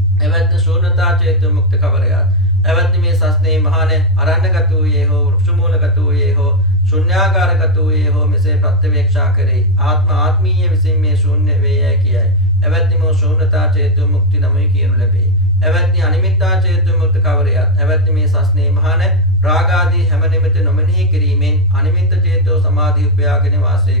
එවත්නි ශූන්‍යතා චේතෝ විමුක්ති කවරයත්? එවත්නි මේ සස්නේ මහාන අරණ්‍යගත වූයේ හෝ වෘක්ෂ මූලගත වූයේ හෝ ශුන්‍යාකාරගත වූයේ හෝ මෙසේ ප්‍රත්‍යවේක්ෂා කරේ. ආත්ම ආත්මීය විසින් මේ ශූන්‍ය වේයයි කියයි. එවත්නි මෝ ශූන්‍යතා චේතෝ විමුක්ති නමයි කියනු ලැබේ. එවත්නි අනිමිත්තා චේතෝ විමුක්ති කවරයත්? එවත්නි මේ සස්නේ මහාන රාග ආදී හැම නිමිති නොමෙනෙහි කිරීමෙන් අනිමිත්ත චේතෝ සමාධි උපයාගෙන වාසය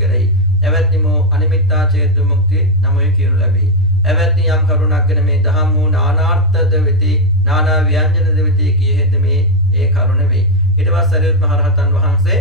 කරයි. එවත්නි මෝ අනිමිත්තා චේතෝ විමුක්ති නමයි කියනු ලැබේ. එවත්නි යම් කරුණක් ගැන මේ දහම් වූ නානාර්ථද වෙති නානා ව්‍යංජනද වෙති කියෙහිද මේ ඒ කරුණ වේ. ඊට පස්සේ සරියුත් මහ රහතන් වහන්සේ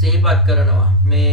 සිහිපත් කරනවා මේ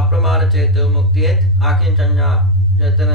අප්‍රමාණ චේතෝ විමුක්තියත් ආකින්චඤ්ඤා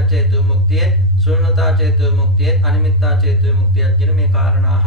චේතෝ විමුක්තියත් ශූන්‍යතා චේතෝ විමුක්තියත් අනිමිත්තා චේතෝ විමුක්තියත් කියන මේ කාරණා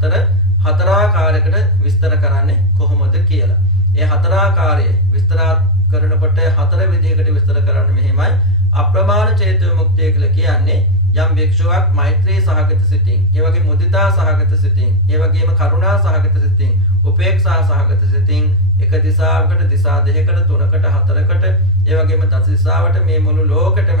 හතරාකාරයකට විස්තර කරන්නේ කොහොමද කියලා. ඒ හතරාකාරය විස්තර කරනකොට හතර විදිහකට විස්තර කරන්න මෙහෙමයි. අප්‍රමාණ චේතෝ විමුක්තිය කියලා කියන්නේ යම් භික්ෂුවක් මෛත්‍රී සහගත සිතින්, ඒ වගේ මුදිතා සහගත සිතින්, ඒ වගේම කරුණා සහගත සිතින්, උපේක්ෂා සහගත සිතින් එක දිශාවකට, දිශා දෙකකට, තුනකට, හතරකට, ඒ වගේම දස දිශාවට මේ මුළු ලෝකෙටම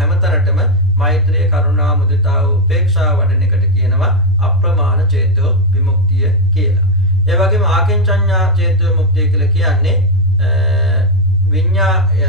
හැමතැනටම මෛත්‍රී, කරුණා, මුදිතා, උපේක්ෂා වඩන එකට කියනවා අප්‍රමාණ චේතෝ විමුක්තිය කියලා. ඒ වගේම ආකින්චඤ්ඤා චේතෝ විමුක්තිය කියලා කියන්නේ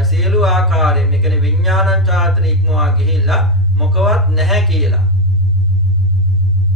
සියලු ආකාරයෙන් මේ කියන්නේ විඥානං ඡායතන ඉක්මවා ගිහිල්ලා මොකවත් නැහැ කියලා.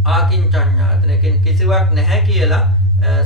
ආකින්චඤ්ඤායතන කියන්නේ කිසිවක් නැහැ කියලා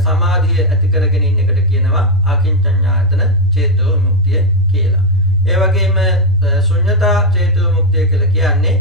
සමාධිය ඇති කරගෙන ඉන්න එකට කියනවා ආකින්චඤ්ඤායතන චේතෝ විමුක්තිය කියලා. ඒ වගේම ශුන්‍යතා චේතෝ විමුක්තිය කියලා කියන්නේ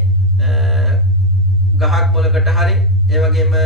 ගහක් මොලකට හරි ඒ වගේම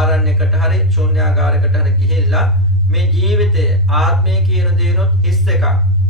ආරණ්‍යයකට හරි ශූන්‍යාකාරයකට හරි ගිහිල්ලා මේ ජීවිතය ආත්මය කියන දේනොත් හිස් එකක්.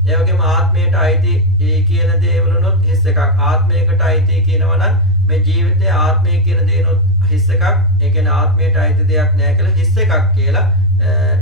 ඒ වගේම ආත්මයට අයිති ඒ කියන දේවලුනොත් හිස් එකක්. ආත්මයකට අයිති කියනවා නම් මේ ජීවිතය ආත්මය කියන දේනොත් හිස් එකක්. ඒ කියන්නේ ආත්මයට අයිති දෙයක් නැහැ කියලා හිස් එකක් කියලා.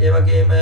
ඒ වගේම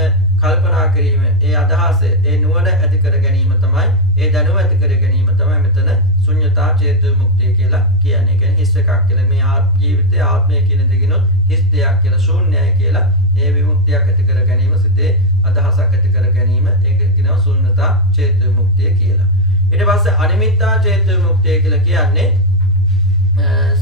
කල්පනා කිරීම, ඒ අදහස, ඒ නුවණ ඇති කර ගැනීම තමයි, ඒ දැනුම ඇති කර ගැනීම තමයි මෙතන ශුන්‍යතා චේතෝ විමුක්තිය කියලා කියන්නේ. කියන්නේ හිස් එකක් කියලා. මේ ජීවිතයේ ආත්මය කියන දෙකිනොත් හිස් දෙයක් කියලා, ශූන්‍යයි කියලා ඒ විමුක්තියක් ඇති කර ගැනීම, සිතේ අදහසක් ඇති කර ගැනීම, ඒක කියනවා ශුන්‍යතා චේතෝ විමුක්තිය කියලා. ඊට පස්සේ අනිමිත්තා චේතෝ විමුක්තිය කියලා කියන්නේ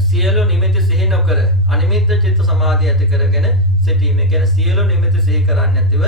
සියලු නිමිති සිහි නොකර අනිමිත්ත චිත්ත සමාධිය ඇති කරගෙන සිටීම. කියන්නේ සියලු නිමිති සිහි කරන්නේ නැතිව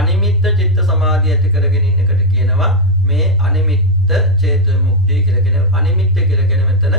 අනිමිත්ත චිත්ත සමාධිය ඇති කරගෙන ඉන්න එකට කියනවා මේ අනිමිත්ත චේතෝ විමුක්තිය කියලා. කියන්නේ අනිමිත්ත කියලා කියන්නේ මෙතන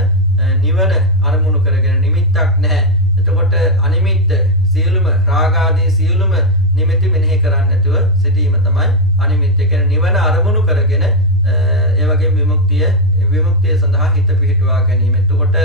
නිවන අරමුණු කරගෙන නිමිත්තක් නැහැ. එතකොට අනිමිත්ත සියලුම රාග ආදී සියලුම නිමිති මෙනෙහි කරන්නේ නැතුව සිටීම තමයි අනිමිත්ත. කියන්නේ නිවන අරමුණු කරගෙන ඒ වගේ විමුක්තිය සඳහා හිත පිහිටුවා ගැනීම. එතකොට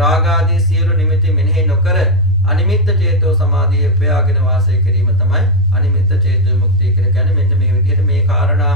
රාග ආදී සියලු නිමිති මෙනෙහි නොකර අනිමිත්ත චේතෝ සමාධිය උපයාගෙන වාසය කිරීම තමයි අනිමිත්ත චේතෝ විමුක්තිය කියලා කියන්නේ. මෙන්න මේ විදිහට මේ කාරණා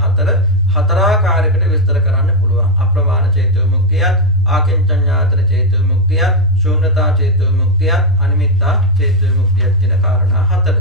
හතරාකාරයකට විස්තර කරන්න පුළුවන්. අප්‍රමාණ චේතෝ විමුක්තියත්, ආකින්චඤ්ඤායතන චේතෝ විමුක්තියත්, ශූන්‍යතා චේතෝ විමුක්තියත්, අනිමිත්තා චේතෝ විමුක්තියත් කියන කාරණා හතර.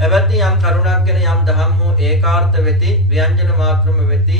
එවැනි යම් කරුණක් ගැන යම් දහම් හෝ ඒකාර්ථ වෙති ව්‍යංජන මාත්‍රම වෙති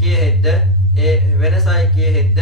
කියෙහිද ඒ වෙනසයි කියෙහිද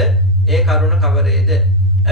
ඒ කරුණ කවරේද?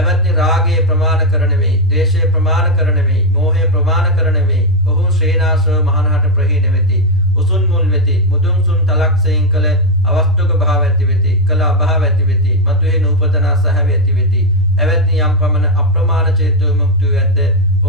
එවැනි රාගයේ ප්‍රමාණ කරන වෙයි, ද්වේෂයේ ප්‍රමාණ කරන වෙයි, මෝහයේ ප්‍රමාණ කරන වෙයි. ඔහු ශ්‍රේණාසව මහානහට ප්‍රහීන වෙති, උසුන් මුල් වෙති, මුදුන් සුන් තලක් සෙයින් කළ අවස්තුක භාව ඇති වෙති, කළ අභාව ඇති වෙති, මතුවේ නූපදනා සහව ඇති වෙති. එවැනි යම් පමණ අප්‍රමාණ චේතෝ විමුක්තිය ඇද්ද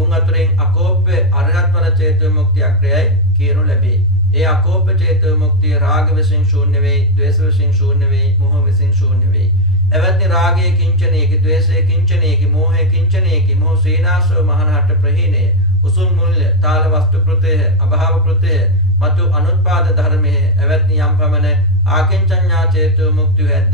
උන් අතුරින් අකෝප්‍ය අරහත් ඵල චේතෝ විමුක්තිය අග්‍රයයි කියනු ලැබේ. ඒ අකෝප්‍ය චේතෝ විමුක්තිය රාග වශයෙන් ශූන්‍ය වෙයි, ද්වේෂ වශයෙන් ශූන්‍ය වෙයි, මෝහ වශයෙන් ශූන්‍ය වෙයි. එවැනි රාගයේ කිංචනේකි, ද්වේෂයේ කිංචනේකි, මෝහයේ කිංචනේකි, මොහ සීනාසව මහානහට ප්‍රහීනය, උසුන් මුල්‍ය, තාල වස්තු කෘතය, අභාව කෘතය, මතු අනුත්පාද ධර්මයේ එවැනි යම් පමණ ආකින්චඤ්ඤා චේතෝ විමුක්තිය ඇද්ද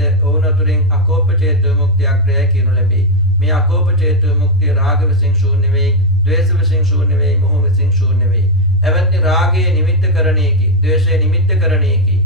ඔවුන් අතුරින් අකෝප චේතෝ විමුක්තිය අග්‍රය කියනු ලැබේ. මේ අකෝප චේතෝ විමුක්තිය රාග වශයෙන් ශූන්‍ය වෙයි, ද්වේෂ වශයෙන් ශූන්‍ය වෙයි, මෝහ වශයෙන් ශූන්‍ය වෙයි. එවැනි රාගයේ නිමිත්ත කරණේකි, ද්වේෂයේ නිමිත්ත කරණේකි,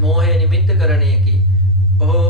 මෝහයේ නිමිත්ත කරණේකි. ඔහු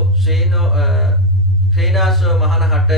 ශ්‍රේණාසව මහානහට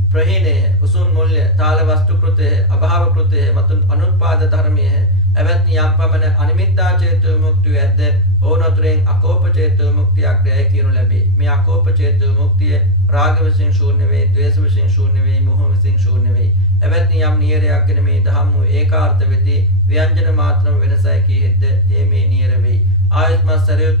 ප්‍රහීනය, උසුන් මුල්‍ය, තාල වස්තු කෘතය, අභාව කෘතය, මතු අනුත්පාද ධර්මයේ එවැනි යම් පමණ අනිමිත්තා චේතෝ විමුක්තිය ඇද්ද ඔවුන් අතුරින් අකෝප චේතෝ විමුක්තිය අග්‍රය කියනු ලැබේ. මේ අකෝප චේතෝ විමුක්තිය රාග වශයෙන් ශූන්‍ය වේ, ද්වේෂ වශයෙන් ශූන්‍ය වේ, මෝහ වශයෙන් ශූන්‍ය වේ. එවැනි යම් නියරයක් ගැන මේ දහම් වූ ඒකාර්ථ වෙති ව්‍යංජන මාත්‍රම වෙනසයි කියෙද්ද ඒ මේ නියර වෙයි. ආයස්මත් සරියුත්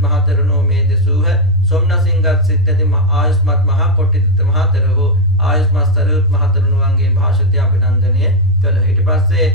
මහතෙරුණෝ මේ දෙසූහ සොම්නසින්ගත් සිත්තති ආයස්මත් මහා කොට්ටිත මහතෙරුහු ආයස්මත් සරියුත් මහතෙරුණුවන්ගේ භාෂිතය අභිනන්දනය කළ. ඊට පස්සේ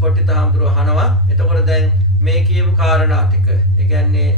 කොට්ටිත හාමුදුරුවෝ අහනවා එතකොට දැන් මේ කියපු කාරණා ටික ඒ කියන්නේ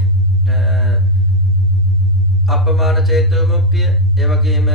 අපමාන චේතෝ විමුක්තිය, ඒ වගේම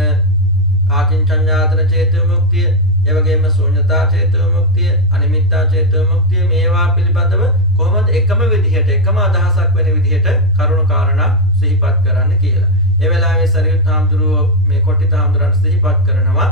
ආකින්චඤ්ඤායතන චේතෝ විමුක්තිය, ඒ වගේම ශූන්‍යතා චේතෝ විමුක්තිය, අනිමිත්තා චේතෝ විමුක්තිය මේවා පිළිබඳව කොහොමද එකම විදිහට එකම අදහසක් වෙන විදිහට කරුණු කාරණා සිහිපත් කරන්න කියලා. ඒ වෙලාවේ සරියුත් හාමුදුරුවෝ මේ කොට්ටිත හාමුදුරන්ට සිහිපත් කරනවා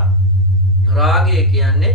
රාගය කියන්නේ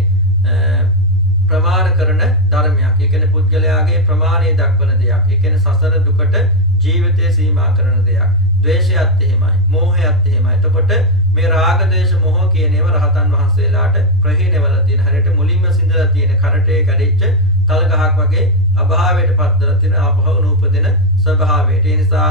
ප්‍රමාණ කරන ධර්මයක්. ඒ කියන්නේ පුද්ගලයාගේ ප්‍රමාණය දක්වන දෙයක්. ඒ කියන්නේ සසර දුකට ජීවිතය සීමා කරන දෙයක්. ද්වේෂයත් එහෙමයි, මෝහයත් එහෙමයි. එතකොට මේ රාග ද්වේෂ මොහ කියන ඒවා රහතන් වහන්සේලාට ප්‍රහීනවල තියෙන හැරෙට මුලින්ම සිඳලා තියෙන කරටේ කැඩිච්ච තල් ගහක් වගේ අභාවයට පත්වලා තියෙන ආපහු නූපදින ස්වභාවයට. ඒ නිසා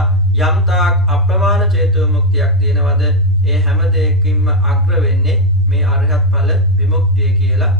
යම් තාක් අප්‍රමාණ චේතෝ විමුක්තියක් තියෙනවද ඒ හැම දෙයකින්ම අග්‍ර වෙන්නේ මේ අරහත් ඵල විමුක්තිය කියලා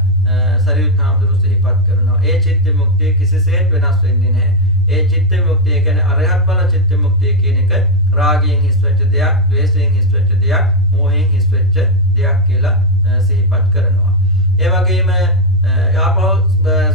සරියුත් හාමුදුරුවෝ සිහිපත් කරනවා. ඒ චිත්ත විමුක්තිය කිසිසේත් වෙනස් වෙන්නේ නැහැ. ඒ චිත්ත විමුක්තිය කියන්නේ අරහත් ඵල චිත්ත විමුක්තිය කියන එක රාගයෙන් හිස් වෙච්ච දෙයක්, ද්වේෂයෙන් හිස් වෙච්ච දෙයක්, මෝහයෙන් හිස් වෙච්ච දෙයක් කියලා සිහිපත් කරනවා. ඒ වගේම ආපහු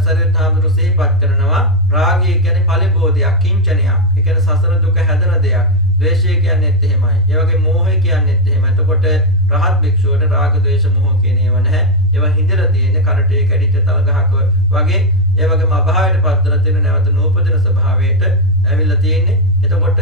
සරියුත් හාමුදුරුවෝ සිහිපත් කරනවා රාගය කියන්නේ පරිබෝධයක්, කිංචනයක්. ඒ කියන්නේ සසර දුක හැදෙන දෙයක්. ද්වේෂය කියන්නේත් එහෙමයි. ඒ වගේ මෝහය කියන්නේත් එහෙමයි. එතකොට රහත් භික්ෂුවට රාග ද්වේෂ මෝහ කියන ඒවා නැහැ. ඒවා හිඳලා තියෙන්නේ කරටේ කැඩිච්ච තල් ගහක වගේ. ඒ වගේම අභාවයට පත්වලා තියෙන නැවත නූපදින ස්වභාවයට ඇවිල්ලා තියෙන්නේ. එතකොට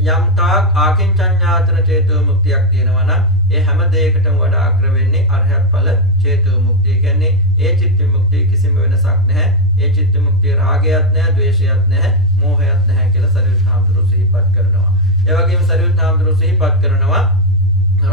යම් තාක් ආකින්චඤ්ඤායතන චේතෝ විමුක්තියක් තියෙනවා නම් ඒ හැම දෙයකටම වඩා අග්‍ර වෙන්නේ අරහත් ඵල චේතෝ විමුක්තිය. කියන්නේ ඒ චිත්ත විමුක්තිය කිසිම වෙනසක් නැහැ. ඒ චිත්ත විමුක්තිය රාගයක් නැහැ, ද්වේෂයක් නැහැ, මෝහයක් නැහැ කියලා සරියුත් හාමුදුරුවෝ සිහිපත් කරනවා. ඒ වගේම සරියුත් හාමුදුරුවෝ සිහිපත් කරනවා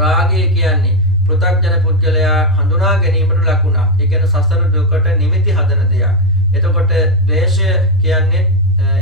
රාගය කියන්නේ පෘථග්ජන පුද්ගලයා හඳුනා ගැනීමට ලකුණක්. ඒ කියන්නේ සසර දුකට නිමිති හදන දෙයක්. එතකොට ද්වේෂය කියන්නේ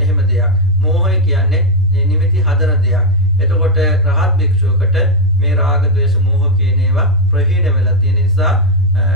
එහෙම දෙයක්. මෝහය කියන්නේ නිමිති හදන දෙයක්. එතකොට රහත් භික්ෂුවකට මේ රාග ද්වේෂ මෝහ කියන ඒවා ප්‍රහීන වෙලා තියෙන නිසා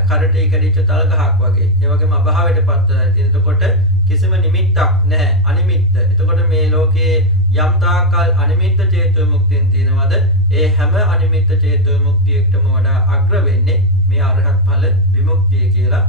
කරටේ කැඩිච්ච තල් ගහක් වගේ. ඒ වගේම අභාවයට පත්වලා තියෙන. එතකොට කිසිම නිමිත්තක් නැහැ, අනිමිත්ත. එතකොට මේ ලෝකේ යම් තාකල් අනිමිත්ත චේතෝ විමුක්තියෙන් තියෙනවද ඒ හැම අනිමිත්ත චේතෝ විමුක්තියකටම වඩා අග්‍ර වෙන්නේ මේ අරහත් ඵල විමුක්තිය කියලා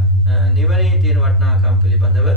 නිවනේ තියෙන වටිනාකම් පිළිබඳව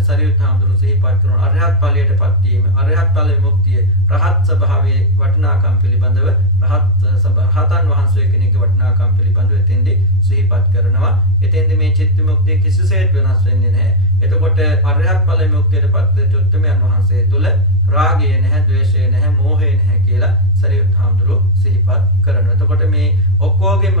සරියුත් හාමුදුරුවෝ සිහිපත් කරන අරහත් ඵලයටපත් වීම, අරහත් ඵල විමුක්තිය, රහත් ස්වභාවයේ වටිනාකම් පිළිබඳව රහතන් වහන්සේ කෙනෙකුගේ වටිනාකම් පිළිබඳව එතෙන්දී සිහිපත් කරනවා. එතෙන්දී මේ චිත්ත විමුක්තිය කිසිසේත් වෙනස් වෙන්නේ නැහැ. එතකොට අරහත් ඵල විමුක්තියටපත් වෙච්ච උත්තමයන් වහන්සේ තුල රාගය නැහැ, ද්වේෂය නැහැ, මෝහය නැහැ කියලා සරියුත් හාමුදුරුවෝ සිහිපත් කරනවා. එතකොට මේ ඔක්කොගෙම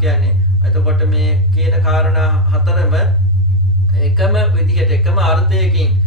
කියන්නේ එතකොට මේ කියන කාරණා හතරම එකම විදිහට එකම අර්ථයකින්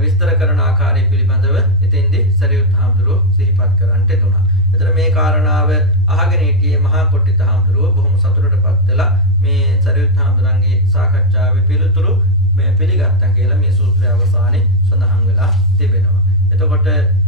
විස්තර කරන ආකාරය පිළිබඳව එතෙන්දී සරියුත් හාමුදුරුවෝ සිහිපත් කරන්නට දුනා. එතන මේ කාරණාව අහගෙන හිටියේ මහා කොට්ටිත හාමුදුරුවෝ බොහොම සතුටටපත් වෙලා මේ සරියුත් හාමුදුරන්ගේ සාකච්ඡාවේ පිළිතුරු මේ පිළිගත්තා කියලා මේ සූත්‍රය අවසානයේ සඳහන් වෙලා තිබෙනවා. එතකොට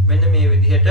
මෙන්න මේ විදිහට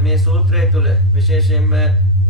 මේ සූත්‍රය තුල විශේෂයෙන්ම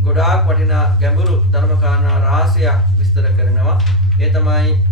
ගොඩාක් වටිනා ගැඹුරු ධර්ම කාරණා රාශියක් විස්තර කරනවා. ඒ තමයි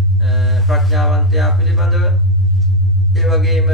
ප්‍රඥාවන්තයා පිළිබඳව, ඒ වගේම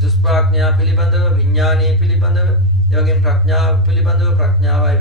දුෂ්ප්‍රඥා පිළිබඳව, විඥානීය පිළිබඳව, ඒ වගේම ප්‍රඥාව පිළිබඳව, ප්‍රඥාවයි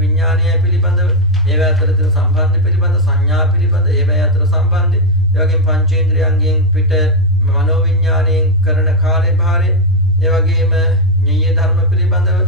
විඥානීය පිළිබඳව, ඒවා අතර තියෙන සම්බන්ධය පිළිබඳ, සංඥා පිළිබඳ, ඒවා අතර සම්බන්ධය, ඒ වගේම පංචේන්ද්‍රයන්ගෙන් පිට මනෝවිඥාණයෙන් කරන කාර්යභාරය, ඒ වගේම ඤෙය්‍ය ධර්ම පිළිබඳව,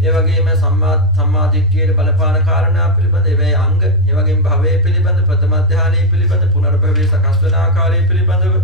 ඒ වගේම සම්මා දිට්ඨියට බලපාන කාරණා පිළිබඳ, ඒවේ අංග, ඒ වගේම භවයේ පිළිබඳ, ප්‍රථම ධානයේ පිළිබඳ, පුනර්භවයේ සකස් වෙන ආකාරය පිළිබඳව,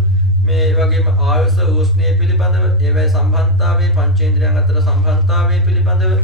මේ වගේම ආයුෂ උෂ්ණයේ පිළිබඳව, ඒවේ සම්බන්ධතාවයේ පංචේන්ද්‍රයන් අතර සම්බන්ධතාවයේ පිළිබඳව,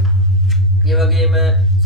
ඒ වගේම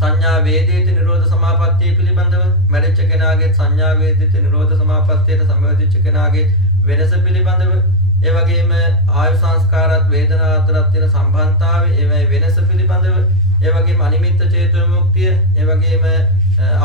සංඥා වේදිත නිරෝධ සමාපත්තිය පිළිබඳව, මැරිච්ච කෙනාගේ සංඥා වේදිත නිරෝධ සමාපත්තියට සමවැදිච්ච කෙනාගේ වෙනස පිළිබඳව, ඒ වගේම ආයු සංස්කාරات වේදනා අතරත් තියෙන සම්බන්ධතාවය, ඒවයි වෙනස පිළිබඳව, ඒ වගේම අනිමිත්ත චේතෝ විමුක්තිය, ඒ වගේම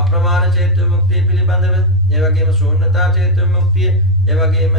අප්‍රමාණ චේතෝ විමුක්තිය පිළිබඳව, ඒ වගේම ශූන්‍යතා චේතෝ විමුක්තිය, ඒ වගේම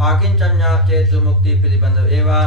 ආකින්චඤ්ඤා චේතෝ විමුක්තිය පිළිබඳව, ඒවා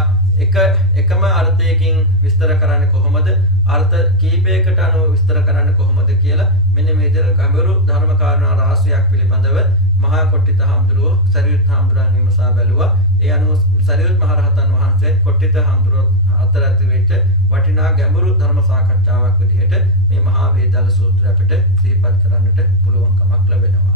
එකම අර්ථයකින් විස්තර කරන්නේ කොහොමද, අර්ථ කීපයකට අනුව විස්තර කරන්නේ කොහොමද කියලා මෙන්න මේ විදිහට ගැඹුරු ධර්ම කාරණා රාශියක් පිළිබඳව මහා කොට්ටිත හාමුදුරුවෝ සරියුත් හාමුදුරන් විමසා බැලුවා. ඒ අනුව සරියුත් මහරහතන් වහන්සේ කොට්ටිත හාමුදුරුවෝ අතර ඇති වෙච්ච වටිනා ගැඹුරු ධර්ම සාකච්ඡාවක් විදිහට මේ මහා වේදාල සූත්‍රය අපිට සිහිපත් කරන්නට පුළුවන්කමක් ලැබෙනවා.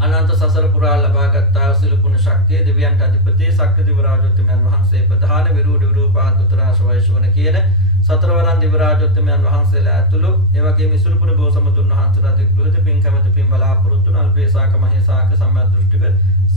අනන්ත සසර පුරා ලබාගත් සියලු පුණ්‍ය ශක්තිය දෙවියන්ට අධිපති ශක්ති දිව රාජෝත්තමයන් වහන්සේ ප්‍රධාන විරූඪ විරූපාන්තතරාශ වෛශ්වන කියන සතරවරන් දිව රාජෝත්තමයන් වහන්සේලා ඇතුළු ඒ වගේම ඉසුරුපුර බෝසමතුන් වහන්සේලා දිග්ගෘහිත පින් කැමැති පින් බලාපොරොත්තු වන අල්පේසාක මහේසාක සම්මා දෘෂ්ටික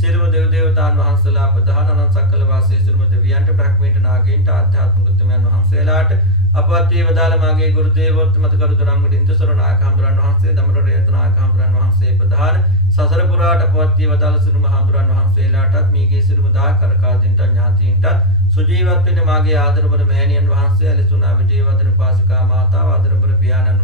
සියලු දේව දේවතාන් වහන්සේලා ප්‍රධාන අනන්ත සකල වාසී සියලුම දෙවියන්ට බ්‍රහ්මීන්ට නාගයින්ට ආධ්‍යාත්මික උතුමයන් වහන්සේලාට අපවත් වේවදාල මාගේ ගුරු දේවෝත්තම මතකරු දරංගුඩ ඉන්දසර නායක හඳුරන් වහන්සේ දමර රේත නායක හඳුරන් වහන්සේ ප්‍රධාන සසර පුරාට අපවත් වේවදාල සිළුම හඳුරන් වහන්සේලාටත් මේගේ සිළුම දායකර කාදින්ට ඥාතීන්ටත් සුජීවත් වෙන මාගේ ආදරබර මෑණියන් වහන්සේ අලිසුනා විජේවර්ධන පාසිකා මාතාව ආදරබර පියාණන්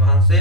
වහන්සේ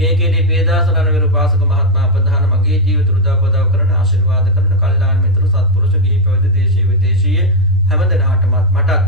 කේකේඩී පේදාස රණවීර උපාසක මහත්මයා ප්‍රධාන මගේ ජීවිත උදාපදව කරන ආශිර්වාද කරන කල්යාණ මිත්‍ර සත්පුරුෂ ගිහි පැවිදි දේශීය විදේශීය හැමදෙනාටමත් මටත්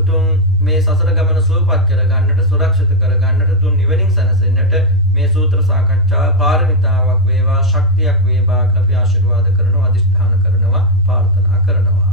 උතුම් මේ සසර ගමන සුවපත් කර ගන්නට සුරක්ෂිත කර ගන්නට තුන් නිවනින් සැනසෙන්නට මේ සූත්‍ර සාකච්ඡාව පාරමිතාවක් වේවා ශක්තියක් වේවා කියලා අපි ආශිර්වාද කරනවා අදිෂ්ඨාන කරනවා ප්‍රාර්ථනා කරනවා.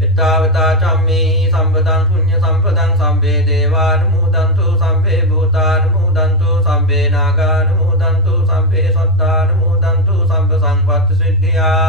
එතාවතා චම්මේහි සම්පතං පුඤ්ඤ සම්පතං සම්බේ දේවානුමෝදන්තු සම්බේ භූතානුමෝදන්තු සම්බේ නාගානුමෝදන්තු සම්බේ සත්තානුමෝදන්තු සම්බ සංපත්ති සිද්ධියා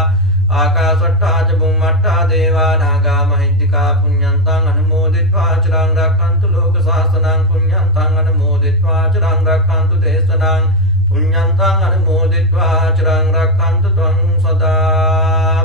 ආකාශට්ටා ච බුම්මට්ටා දේවා නාග මහින්దికා පුඤ්ඤන්තං අනුමෝදිත්වා චිරං රක්ඛන්තු ලෝක සාසනං පුඤ්ඤන්තං අනුමෝදිත්වා චිරං රක්ඛන්තු දේශනං පුඤ්ඤන්තං අනුමෝදිත්වා චිරං රක්ඛන්තු ත්වං සදා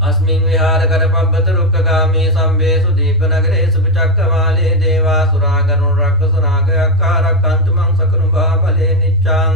अस्मिन् विहारकर पब्बत रुक्कगामी सम्बेषु दीपनगरेषु पिचक्कमाले देवासुरागरुणरक्षसनागयक्कारक्कन्तु मं सकनुभाबले निच्चां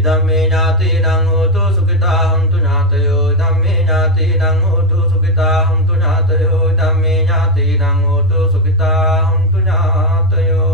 इदं मे ज्ञातीनां होतु सुखिता हन्तु ज्ञातयो इदं मे ज्ञातीनां होतु सुखिता हन्तु ज्ञातयो इदं मे ज्ञातीनां होतु सुखिता हन्तु ज्ञातयो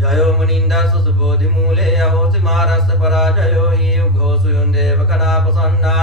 जयो मुनिन्दस्स सुबोधिमूले अहोसि मारस्य पराजयो हि उघोषु युन्देवकनापसन्ना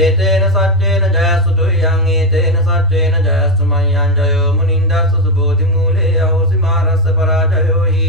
एतेन सच्चेन जयस्तु तुह्यं एतेन सच्चेन जयस्तु मह्यं जयो मुनिन्दस्स सुबोधिमूले अहोसि मारस्य पराजयो हि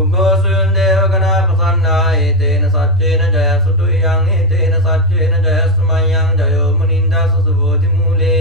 उग्घोषु युन्देवगणापसन्ना एतेन सच्चेन जयस्तु तुह्यं एतेन सच्चेन जयस्तु मह्यं जयो मुनिन्दस्स सुबोधिमूले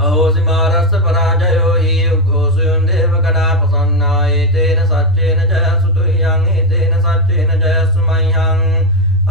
अहोसि मारस्य पराजयो हि उग्घोषु युन्देवगणापसन्ना एतेन सच्चेन जयस्तु तुह्यं एतेन सच्चेन जयस्तु मह्यं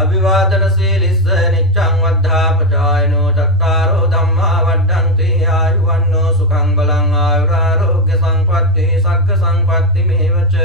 अभिवादनशीलिस्स निच्चं वद्धापचायनो चत्तारो धम्मा वर्धन्ति आयुवन्नो सुखं बलं आयुरारोग्य संपत्ति सग्ग संपत्तिमेव च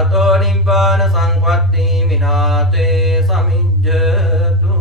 अतो निब्बान संपत्ति विनाते समिज्जतु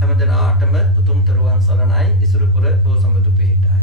හැමදෙනා දෙනාටම උතුම් තෙරුවන් සරණයි. ඉසුරුපුර බෝසඹදු පිහිටයි.